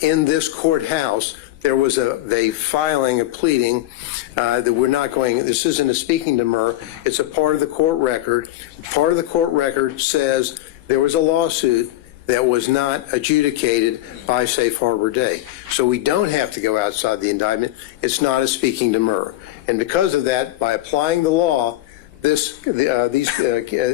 in this courthouse. There was a filing, a pleading that we're not going, this isn't a speaking demurrer, it's a part of the court record. Part of the court record says there was a lawsuit that was not adjudicated by Safe Harbor Day. So we don't have to go outside the indictment. It's not a speaking demurrer. And because of that, by applying the law, these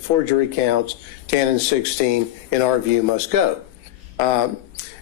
forgery counts, 10 and 16, in our view, must go.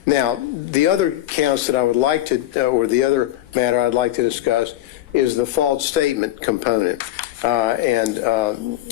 Now, the other counts that I would like to, or the other matter I'd like to discuss is the false statement component. On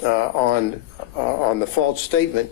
the false statement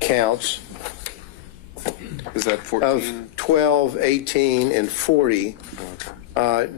counts Is that 14? of 12, 18, and 40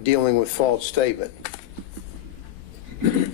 dealing with false statement.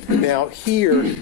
Now, here,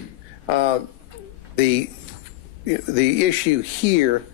the issue here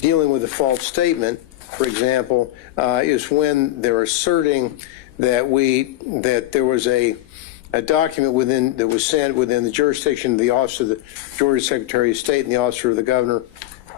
dealing with the false statement, for example, is when they're asserting that there was a document that was sent within the jurisdiction of the Office of the Georgia Secretary of State and the Office of the Governor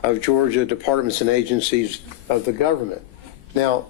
of Georgia, departments and agencies of the government. Now,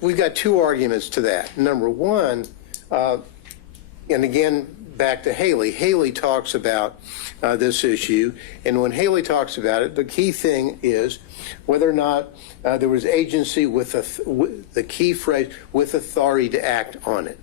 we've got two arguments to that. Number one, and again, back to Haley. Haley talks about this issue, and when Haley talks about it, the key thing is whether or not there was agency with the key phrase, with authority to act on it.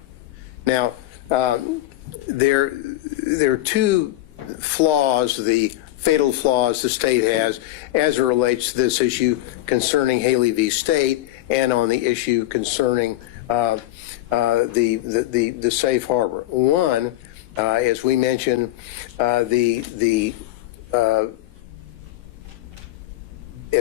Now, there are two flaws, the fatal flaws the state has as it relates to this issue concerning Haley v. State and on the issue concerning the safe harbor. One, as we mentioned, at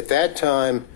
that time,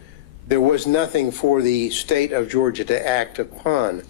there was nothing for the state of Georgia to act upon.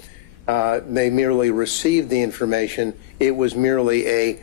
They merely received the information. It was merely a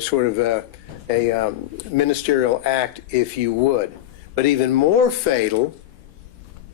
sort of a ministerial act, if you would. But even more fatal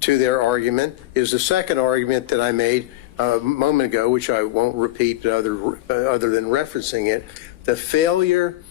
to their argument is the second argument that I made a moment ago, which I won't repeat other than referencing it. The failure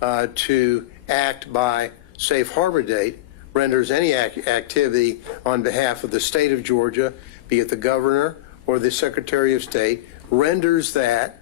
to act by safe harbor date renders any activity on behalf of the state of Georgia, be it the governor or the Secretary of State, renders that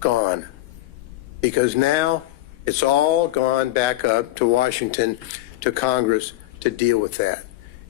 gone. Because now it's all gone back up to Washington, to Congress to deal with that.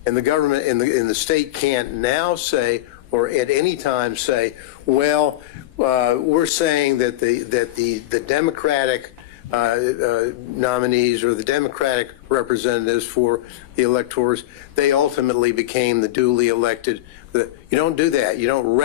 And the government in the state can't now say, or at any time say, well, we're saying that the Democratic nominees or the Democratic representatives for the electors, they ultimately became the duly elected. You don't do that. You don't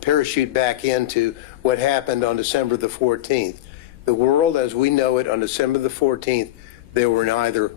parachute back into what happened on December the 14th. The world as we know it on December the 14th, there were neither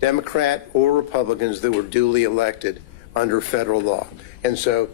Democrat or Republicans that were duly elected under federal law. And so,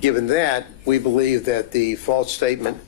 given that, we believe that the false statement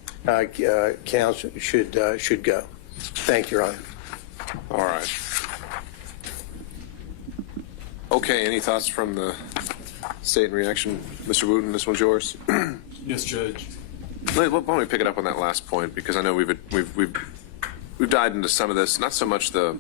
counts should go. Thank you, Your Honor. All right. Okay, any thoughts from the state in reaction? Mr. Wooten, this one's yours. Yes, Judge. Why don't we pick it up on that last point, because I know we've dived into some of this, not so much the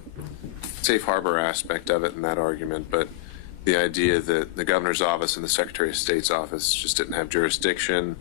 safe harbor aspect of it in that argument, but the idea that the governor's office and the Secretary of State's office just didn't have jurisdiction.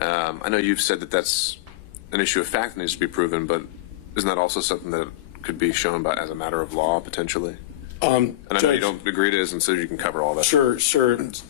I know you've said that that's an issue of fact that needs to be proven, but isn't that also something that could be shown as a matter of law potentially? And I know you don't agree to it, and so you can cover all that. Sure.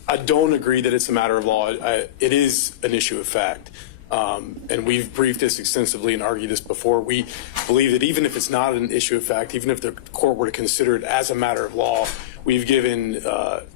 I don't agree that it's a matter of law. It is an issue of fact. And we've briefed this extensively and argued this before. We believe that even if it's not an issue of fact, even if the court were to consider it as a matter of law, we've given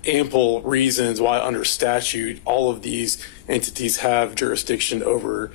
ample reasons why under statute all of these entities have jurisdiction over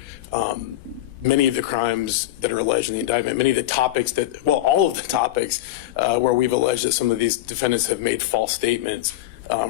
many of the crimes that are alleged in the indictment, many of the topics all of the topics where we've alleged that some of these defendants have made false statements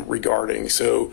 regarding. So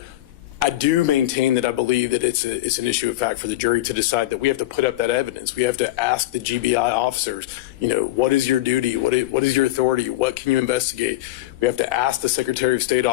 I do maintain that I believe that it's an issue of fact for the jury to decide that we have to put up that evidence. We have to ask the GBI officers, what is your duty? What is your authority? What can you investigate? We have to ask the Secretary of State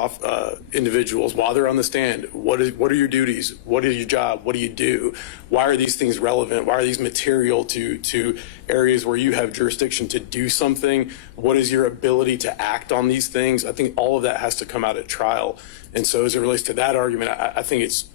individuals while they're on the stand, what are your duties? What is your job? What do you do? Why are these things relevant? Why are these material to areas where you have jurisdiction to do something? What is your ability to act on these things? I think all of that has to come out at trial. And so as it relates to that argument, I think it's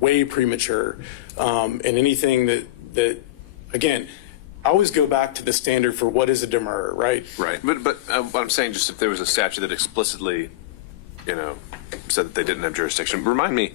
way premature. And anything that again, I always go back to the standard for what is a demurrer, right? Right. But what I'm saying, just if there was a statute that explicitly, said that they didn't have jurisdiction, remind me,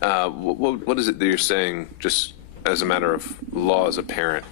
what is it that you're saying, just as a matter of law as a parent,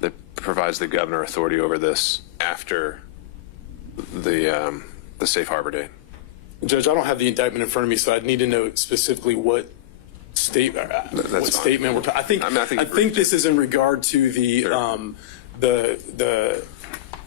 that provides the governor authority over this after the safe harbor date? Judge, I don't have the indictment in front of me, so I'd need to know specifically what statement we're talking. I think this is in regard to the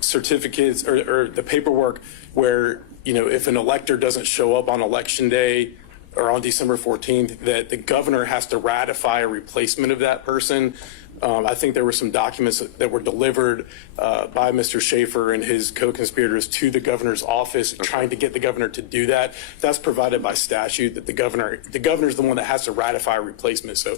certificates or the paperwork where if an elector doesn't show up on election day or on December 14th, that the governor has to ratify a replacement of that person. I think there were some documents that were delivered by Mr. Schaefer and his co-conspirators to the governor's office, trying to get the governor to do that. That's provided by statute, that the governor's the one that has to ratify a replacement. So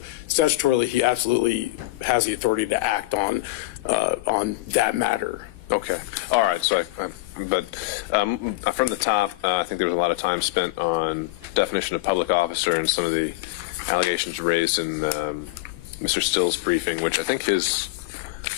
statutorily, he absolutely has the authority to act on that matter. Okay. All right. So, from the top, I think there was a lot of time spent on definition of public officer and some of the allegations raised in Mr. Still's briefing, which I think his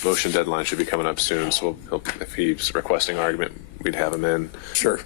motion deadline should be coming up soon. So if he's requesting argument, we'd have him in. Sure.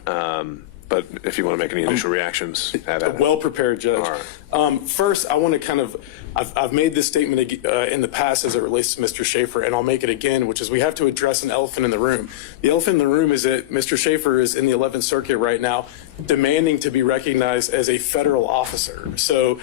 But if you want to make any initial reactions, add at it. Well-prepared judge. All right. First, I want to I've made this statement in the past as it relates to Mr. Schaefer, and I'll make it again, which is we have to address an elephant in the room. The elephant in the room is that Mr. Schaefer is in the 11th Circuit right now demanding to be recognized as a federal officer. So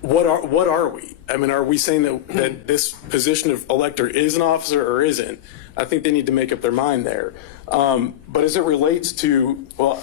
what are we? I mean, are we saying that this position of elector is an officer or isn't? I think they need to make up their mind there. But as it relates to, well,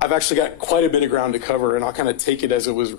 I've actually got quite a bit of ground to cover, and I'll kind of take it as it was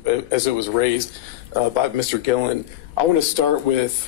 raised by Mr. Gillen. I want to start with,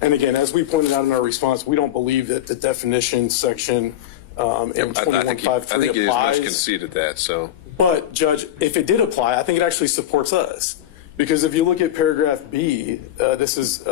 and again, as we pointed out in our response, we don't believe that the definition section in 2153 I think you applies. much conceded that. So, But Judge, if it did apply, I think it actually supports us, because if you look at paragraph B, this is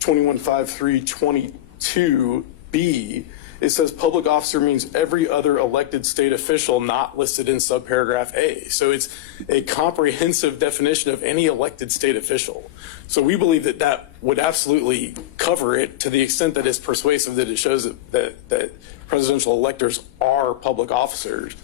215322B. It says public officer means every other elected state official not listed in subparagraph A. So it's a comprehensive definition of any elected state official. So we believe that that would absolutely cover it to the extent that it's persuasive, that it shows that presidential electors are public officers.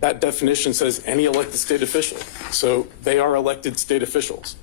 That definition says any elected state official. So they are elected state officials.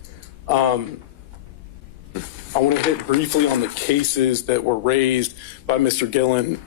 I want to hit briefly on the cases that were raised by Mr. Gillen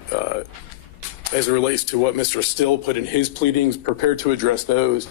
as it relates to what Mr. Still put in his pleadings, prepared to address those.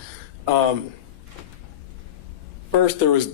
First, there was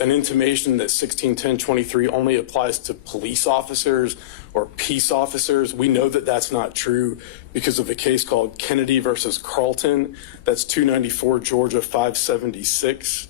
an intimation that 161023 only applies to police officers or peace officers. We know that that's not true because of a case called Kennedy versus Carlton. That's 294 Georgia 576.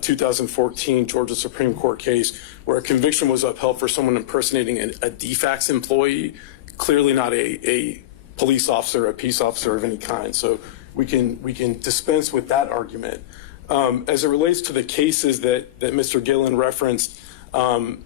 2014 Georgia Supreme Court case where a conviction was upheld for someone impersonating a DFACS employee, clearly not a police officer, a peace officer of any kind. So we can dispense with that argument. As it relates to the cases that Mr. Gillen referenced, the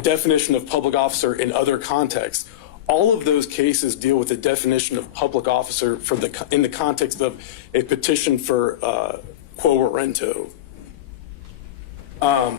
definition of public officer in other contexts, all of those cases deal with the definition of public officer in the context of a petition for quo warranto. I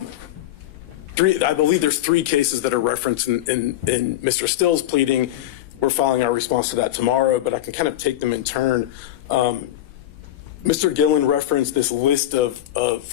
believe there's 3 cases that are referenced in Mr. Still's pleading. We're filing our response to that tomorrow, but I can kind of take them in turn. Mr. Gillen referenced this list of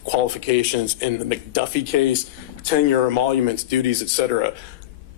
qualifications in the McDuffie case, tenure, emoluments, duties, et cetera.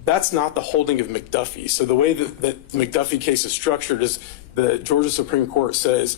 That's not the holding of McDuffie. So the way that the McDuffie case is structured is the Georgia Supreme Court says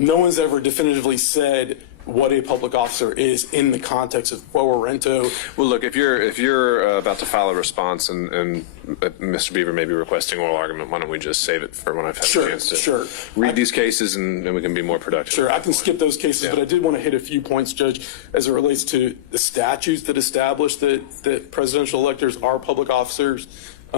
no one's ever definitively said what a public officer is in the context of quo warranto. well, look, if you're about to file a response and Mr. Beaver may be requesting oral argument, why don't we just save it for when I've had a chance to read these cases and we can be more productive. Sure, I can skip those cases, but I did want to hit a few points, Judge, as it relates to the statutes that establish that presidential electors are public officers.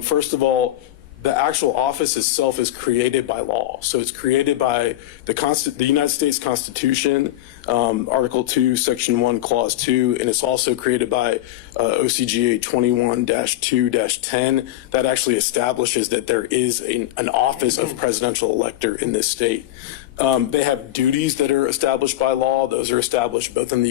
First of all, the actual office itself is created by law. So it's created by the United States Constitution, Article 2, Section 1, Clause 2, and it's also created by OCGA 21-2-10 that actually establishes that there is an office of presidential elector in this state. They have duties that are established by law. Those are established both in the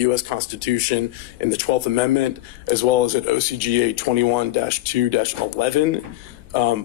U.S. Constitution in the 12th Amendment, as well as at OCGA 21-2-11.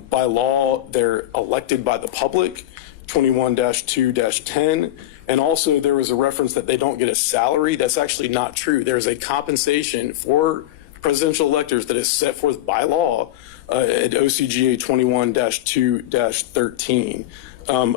By law, they're elected by the public, 21-2-10. And also there was a reference that they don't get a salary. That's actually not true. There's a compensation for presidential electors that is set forth by law at OCGA 21-2-13.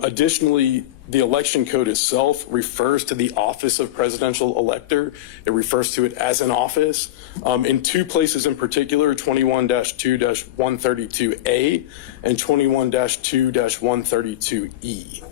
Additionally, the election code itself refers to the office of presidential elector. It refers to it as an office. In 2 places in particular, 21-2-132A and 21-2-132E.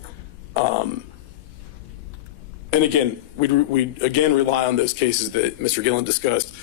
And again, we again rely on those cases that Mr. Gillen discussed.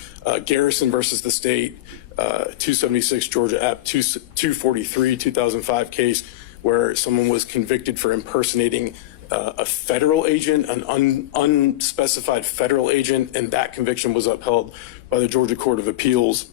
Garrison versus the state, 276 Georgia App 243, 2005 case, where someone was convicted for impersonating a federal agent, an unspecified federal agent, and that conviction was upheld by the Georgia Court of Appeals.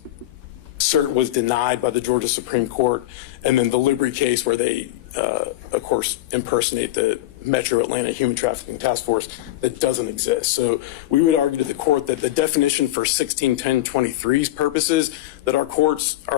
Cert was denied by the Georgia Supreme Court. And then the Libri case where they, of course, impersonate the Metro Atlanta Human Trafficking Task Force that doesn't exist. So we would argue to the court that the definition for 161023's purposes that our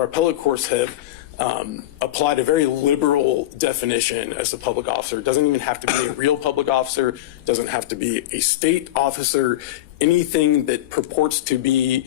appellate courts have applied a very liberal definition as a public officer. It doesn't even have to be a real public officer, doesn't have to be a state officer, anything that purports to be,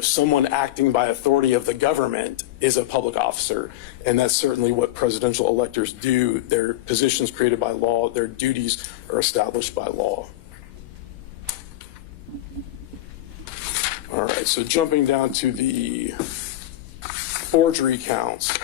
someone acting by authority of the government is a public officer. And that's certainly what presidential electors do. Their positions created by law, their duties are established by law. All right, so jumping down to the forgery counts.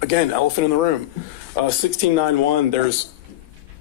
Again, elephant in the room. 1691, there's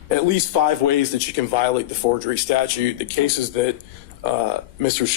at least 5 ways that you can violate the forgery statute. The cases that Mr.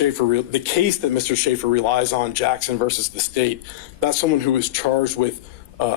Schaefer relies on, Jackson versus the state, that's someone who was charged with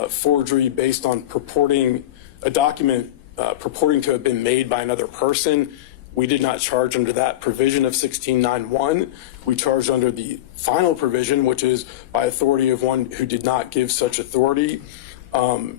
forgery based on purporting a document purporting to have been made by another person. We did not charge under that provision of 1691. We charged under the final provision, which is by authority of one who did not give such authority. Mr.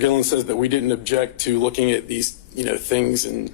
Gillen says that we didn't object to looking at these, things in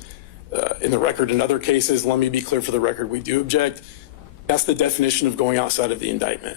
the record in other cases. Let me be clear for the record, we do object. That's the definition of going outside of the indictment.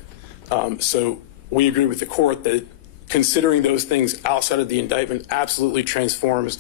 So we agree with the court that considering those things outside of the indictment absolutely transforms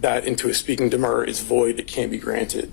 that into a speaking demurrer is void. It can't be granted.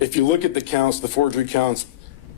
If you look at the counts, the forgery counts,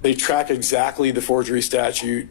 they track exactly the forgery statute.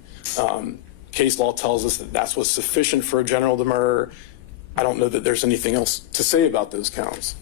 Case law tells us that that's what's sufficient for a general demurrer. I don't know that there's anything else to say about those counts.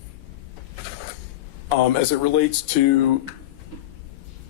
As it relates to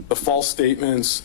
the false statements,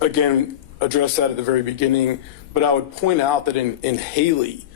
again, address that at the very beginning, but I would point out that in Haley,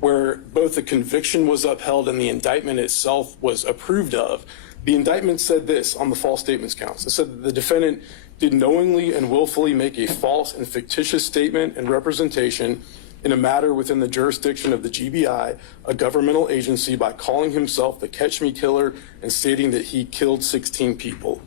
where both the conviction was upheld and the indictment itself was approved of, the indictment said this on the false statements counts. It said that the defendant did knowingly and willfully make a false and fictitious statement and representation in a matter within the jurisdiction of the GBI, a governmental agency, by calling himself the Catch Me Killer and stating that he killed 16 people.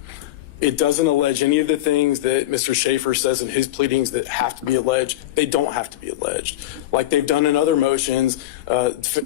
It doesn't allege any of the things that Mr. Schaefer says in his pleadings that have to be alleged. They don't have to be alleged. Like they've done in other motions,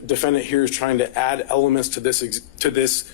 defendant here is trying to add elements to this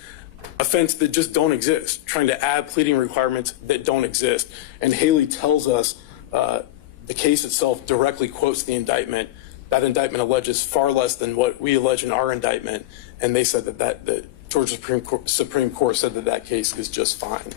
offense that just don't exist, trying to add pleading requirements that don't exist. And Haley tells us the case itself directly quotes the indictment. That indictment alleges far less than what we allege in our indictment. And they said that the Georgia Supreme Court said that case is just fine.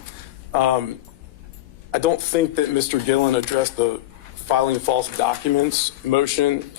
I don't think that Mr. Gillen addressed the filing false documents motion.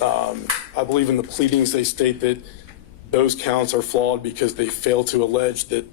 I believe in the pleadings they state that those counts are flawed because they fail to allege that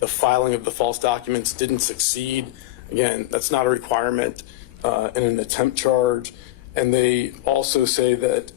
the filing of the false documents didn't succeed. Again, that's not a requirement in an attempt charge. And they also say that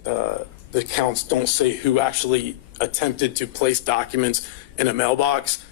the counts don't say who actually attempted to place documents in a mailbox.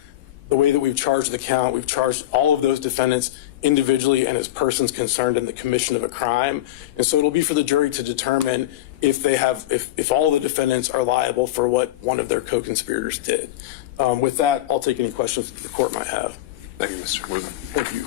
The way that we've charged the count, we've charged all of those defendants individually and as persons concerned in the commission of a crime. And so it'll be for the jury to determine if all the defendants are liable for what one of their co-conspirators did. With that, I'll take any questions that the court might have. Thank you, Mr. Worthing. Thank you.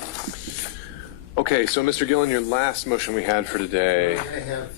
Okay, so Mr. Gillen, your last motion we had for today. I have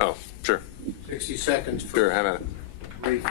Oh, sure. 60 seconds for Sure, have at it. brief.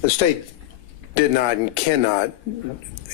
The state did not and cannot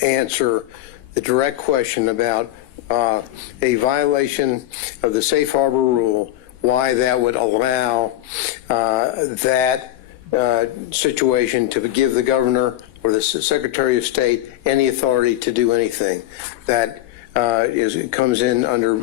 answer the direct question about a violation of the safe harbor rule, why that would allow that situation to give the governor or the Secretary of State any authority to do anything. That comes in under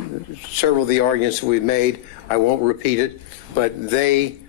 several of the arguments that we've made. I won't repeat it, but they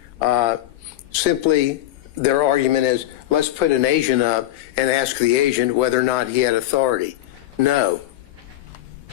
simply, their argument is, let's put an agent up and ask the agent whether or not he had authority. No.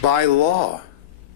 By law,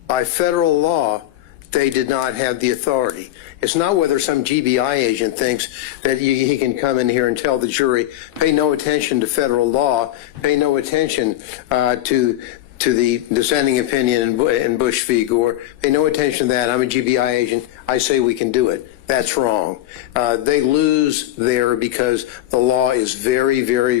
by federal law, they did not have the authority. It's not whether some GBI agent thinks that he can come in here and tell the jury, pay no attention to federal law, pay no attention to the dissenting opinion in Bush v. Gore, pay no attention to that. I'm a GBI agent. I say we can do it. That's wrong. They lose there because the law is very, very,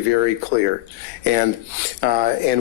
very clear. And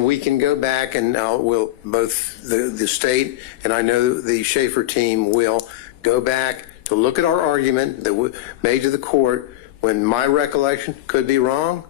we can go back and we'll, both the state and I know the Schaefer team will go back to look at our argument that we made to the court when my recollection could be wrong.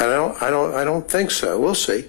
I don't think so. We'll see.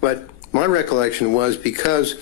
But my recollection was because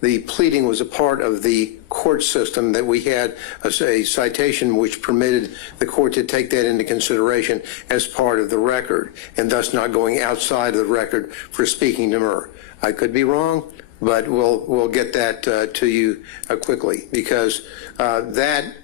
the pleading was a part of the court system that we had a citation which permitted the court to take that into consideration as part of the record and thus not going outside of the record for speaking demurrer. I could be wrong, but we'll get that to you quickly because that.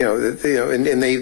And they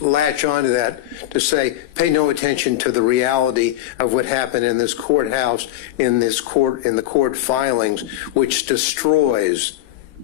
latch onto that to say, pay no attention to the reality of what happened in this courthouse, in the court filings, which destroys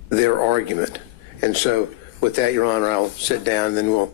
their argument. And so, with that, Your Honor, I'll sit down, and then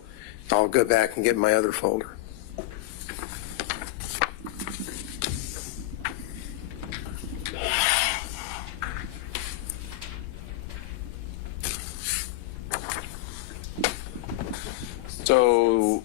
I'll go back and get my other folder. So,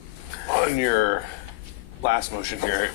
on your last motion here,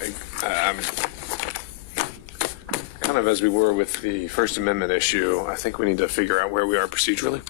kind of as we were with the First Amendment issue, I think we need to figure out where we are procedurally.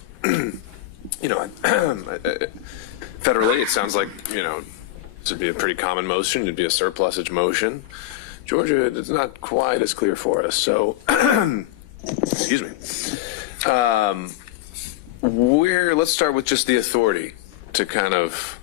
Federally, it sounds like, this would be a pretty common motion. It'd be a surplusage motion. Georgia, it's not quite as clear for us. So, excuse me. Let's start with just the authority to kind of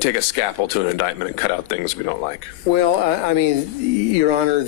take a scalpel to an indictment and cut out things we don't like. Well, I mean, Your Honor,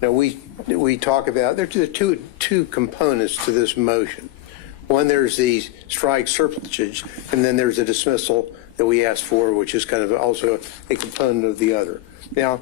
we talk about there's two components to this motion. One, there's the strike surplusage, and then there's a dismissal that we asked for, which is kind of also a component of the other. Now,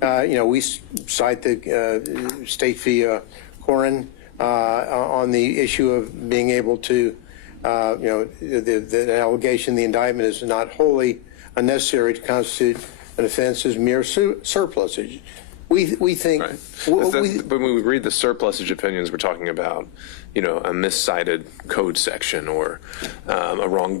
we cite the State v. Corin on the issue of being able to. The allegation, the indictment is not wholly unnecessary to constitute an offense as mere surplusage. We think. Right. When we read the surplusage opinions, we're talking about, a miscited code section or a wrong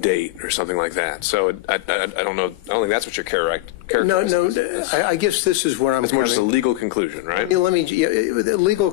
date or something like that. So I don't know. I don't think that's what you're characterizing. No. I guess this is where I'm. It's more just a legal conclusion, right? Let me. A legal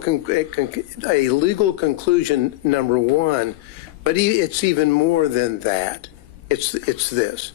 conclusion, number one. But it's even more than that. It's this.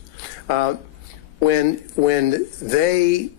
When they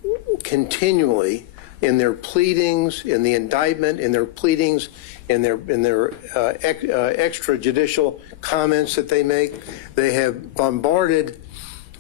continually, in their pleadings, in the indictment, in their pleadings, in their extrajudicial comments that they make, they have bombarded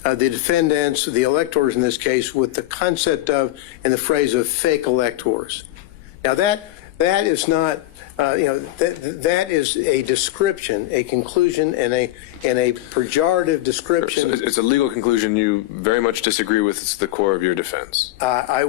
the defendants, the electors in this case, with the concept of and the phrase of fake electors. Now that is not. That is a description, a conclusion, and a pejorative description. So it's a legal conclusion you very much disagree with. It's the core of your defense. I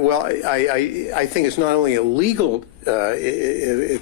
think it's not only a legal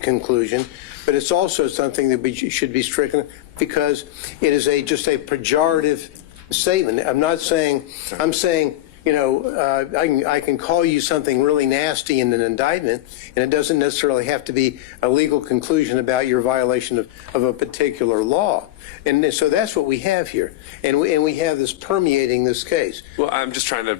conclusion, but it's also something that should be stricken because it is just a pejorative statement. I'm not saying. I'm saying. I can call you something really nasty in an indictment, and it doesn't necessarily have to be a legal conclusion about your violation of a particular law. And so that's what we have here. And we have this permeating this case. Well, I'm just trying to,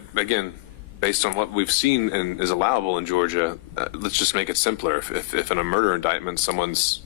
again, based on what we've seen and is allowable in Georgia, let's just make it simpler. If in a murder indictment someone's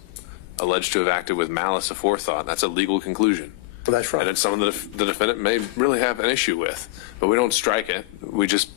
alleged to have acted with malice aforethought, that's a legal conclusion. Well, that's right. And it's something that the defendant may really have an issue with. But we don't strike it. We just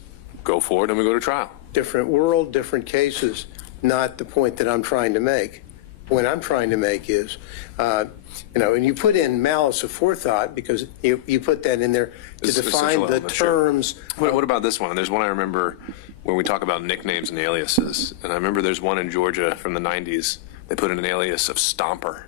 go forward and we go to trial. Different world, different cases, not the point that I'm trying to make. What I'm trying to make is, and you put in malice aforethought because you put that in there to define the terms. Sure. What about this one? There's one I remember when we talk about nicknames and aliases. And I remember there's one in Georgia from the 90s. They put in an alias of Stomper.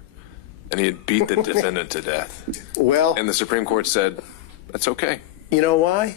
And he had beat the defendant to death. Well, and the Supreme Court said, that's okay. You know why?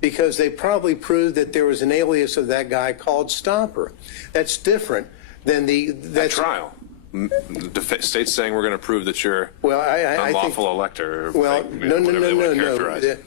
Because they probably proved that there was an alias of that guy called Stomper. That's different than that trial. The state's saying we're going to prove that you're an unlawful elector. Well, no.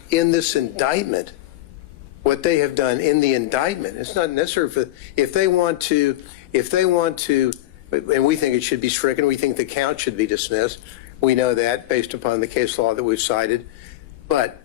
In this indictment, what they have done in the indictment, it's not necessary if they want to. And we think it should be stricken. We think the count should be dismissed. We know that based upon the case law that we've cited. But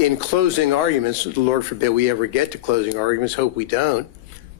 in closing arguments, Lord forbid we ever get to closing arguments, hope we don't.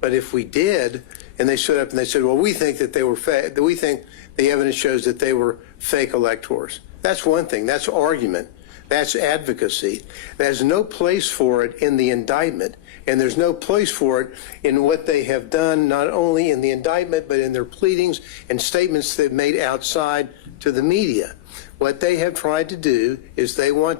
But if we did, and they stood up and they said, well, we think that they were that we think the evidence shows that they were fake electors. That's one thing. That's argument. That's advocacy. There's no place for it in the indictment, and there's no place for it in what they have done, not only in the indictment, but in their pleadings and statements they've made outside to the media. What they have tried to do is they want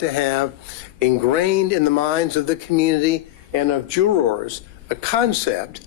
to have ingrained in the minds of the community and of jurors a concept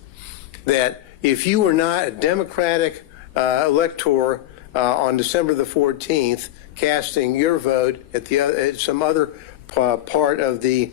that if you were not a Democratic elector on December the 14th, casting your vote at some other part of the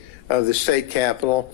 state capitol,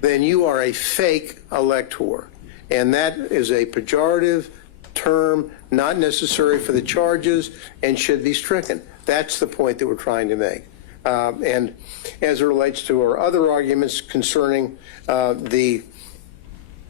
then you are a fake elector. And that is a pejorative term, not necessary for the charges, and should be stricken. That's the point that we're trying to make. And as it relates to our other arguments concerning the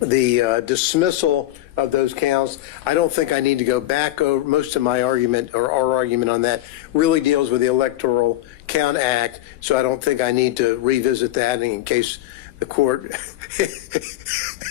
dismissal of those counts, I don't think I need to go back over most of my argument, or our argument on that really deals with the Electoral Count Act, so I don't think I need to revisit that in case the court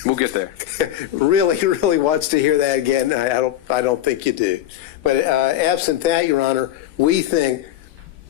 We'll get there. really wants to hear that again. I don't think you do. But absent that, Your Honor, we think,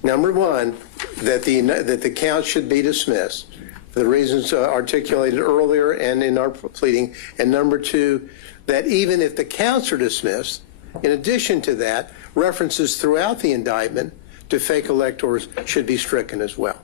number one, that the count should be dismissed for the reasons articulated earlier and in our pleading, and number two, that even if the counts are dismissed, in addition to that, references throughout the indictment to fake electors should be stricken as well.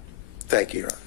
Thank you, Your Honor.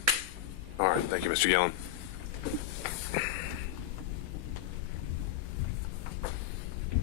All right. Thank you, Mr. Yellen.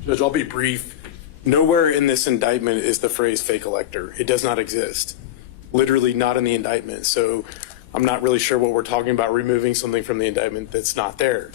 Judge, I'll be brief. Nowhere in this indictment is the phrase fake elector. It does not exist. Literally not in the indictment. So I'm not really sure what we're talking about, removing something from the indictment that's not there.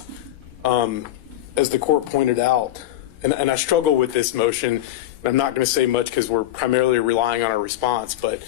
As the court pointed out, and I struggle with this motion, and I'm not going to say much because we're primarily relying on our response, but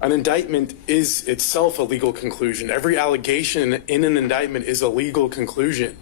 an indictment is itself a legal conclusion. Every allegation in an indictment is a legal conclusion.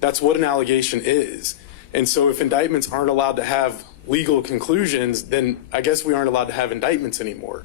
That's what an allegation is. And so if indictments aren't allowed to have legal conclusions, then I guess we aren't allowed to have indictments anymore.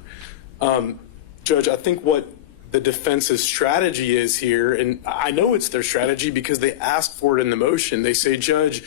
Judge, I think what the defense's strategy is here, and I know it's their strategy because they asked for it in the motion. They say, Judge,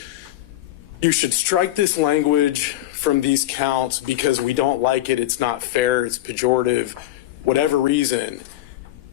you should strike this language from these counts because we don't like it, it's not fair, it's pejorative, whatever reason.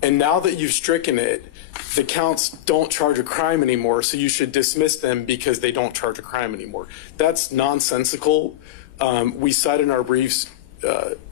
And now that you've stricken it, the counts don't charge a crime anymore, so you should dismiss them because they don't charge a crime anymore. That's nonsensical. We cite in our briefs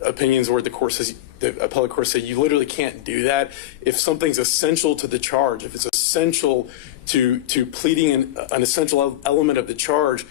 opinions where the court says, the appellate court say, you literally can't do that. If something's essential to the charge, if it's essential to pleading an essential element of the charge,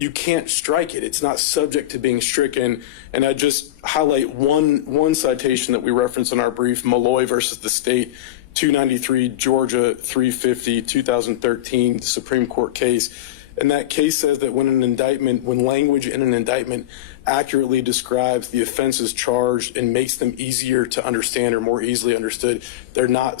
you can't strike it. It's not subject to being stricken. And I just highlight one citation that we reference in our brief, Malloy versus the state, 293 Georgia 350 2013 Supreme Court case. And that case says that when language in an indictment accurately describes the offenses charged and makes them easier to understand or more easily understood, they're not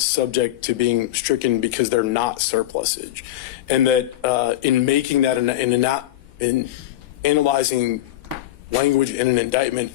subject to being stricken because they're not surplusage. And that in making that in analyzing language in an indictment,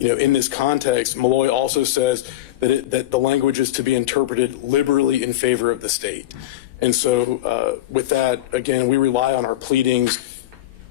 in this context, Malloy also says that the language is to be interpreted liberally in favor of the state. And so with that, again, we rely on our pleadings.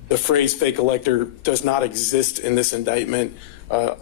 The phrase fake elector does not exist in this indictment.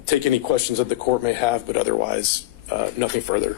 Take any questions that the court may have, but otherwise, nothing further.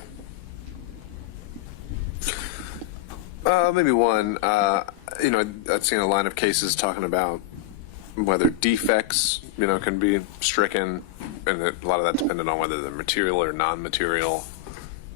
Maybe one. I've seen a line of cases talking about whether defects, can be stricken, and a lot of that depended on whether they're material or non-material.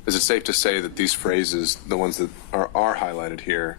Is it safe to say that these phrases, the ones that are highlighted here,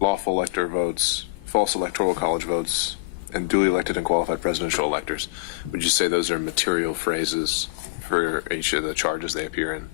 lawful elector votes, false electoral college votes, and duly elected and qualified presidential electors, would you say those are material phrases for each of the charges they appear in?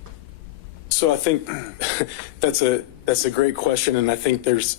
So I think that's a great question, and I think there's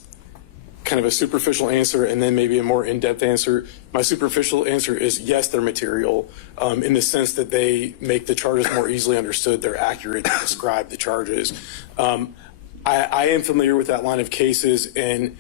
kind of a superficial answer and then maybe a more in-depth answer. My superficial answer is yes, they're material in the sense that they make the charges more easily understood. They're accurate to describe the charges. I am familiar with that line of cases, and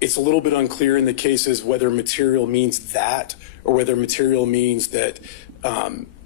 it's a little bit unclear in the cases whether material means that or whether material means that,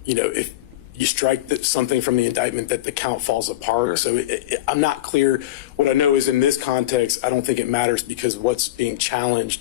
if you strike something from the indictment that the count falls apart. Sure. So I'm not clear. What I know is in this context, I don't think it matters because what's being challenged,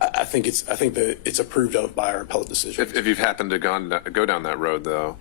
I think that it's approved of by our appellate decision. If you've happened to go down that road, though,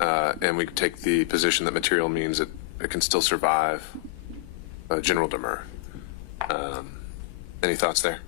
and we take the position that material means it can still survive general demurrer. Any thoughts there?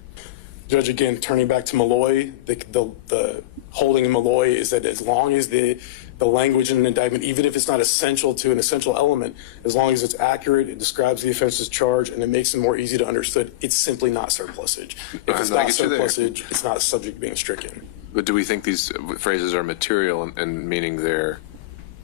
Judge, again, turning back to Malloy, the holding in Malloy is that as long as the language in an indictment, even if it's not essential to an essential element, as long as it's accurate, it describes the offense's charge, and it makes it more easy to understand, it's simply not surplusage. If it's not surplusage, it's not subject to being stricken. But do we think these phrases are material and meaning they're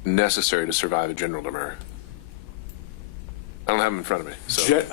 necessary to survive a general demurrer? I don't have them in front of me. So.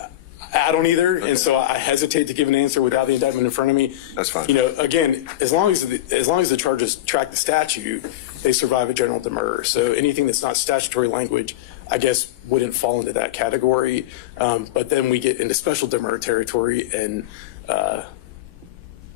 I don't either, and so I hesitate to give an answer without the indictment in front of me. That's fine. You know, again, as long as the charges track the statute, they survive a general demurrer. So anything that's not statutory language, I guess, wouldn't fall into that category. But then we get into special demurrer territory, and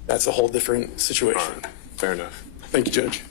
that's a whole different situation. All right. Fair enough. Thank you, Judge.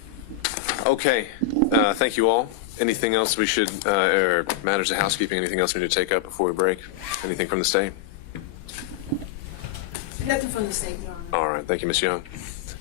Okay. Thank you all. Anything else we should, or matters of housekeeping, anything else we need to take up before we break? Anything from the state? Nothing from the state, Your Honor. All right. Thank you, Ms. Young.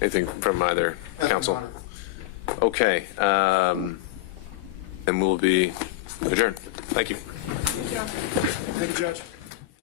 Anything from either counsel? Okay. Then we'll be adjourned. Thank you. Thank you, Your Honor. Thank you, Judge.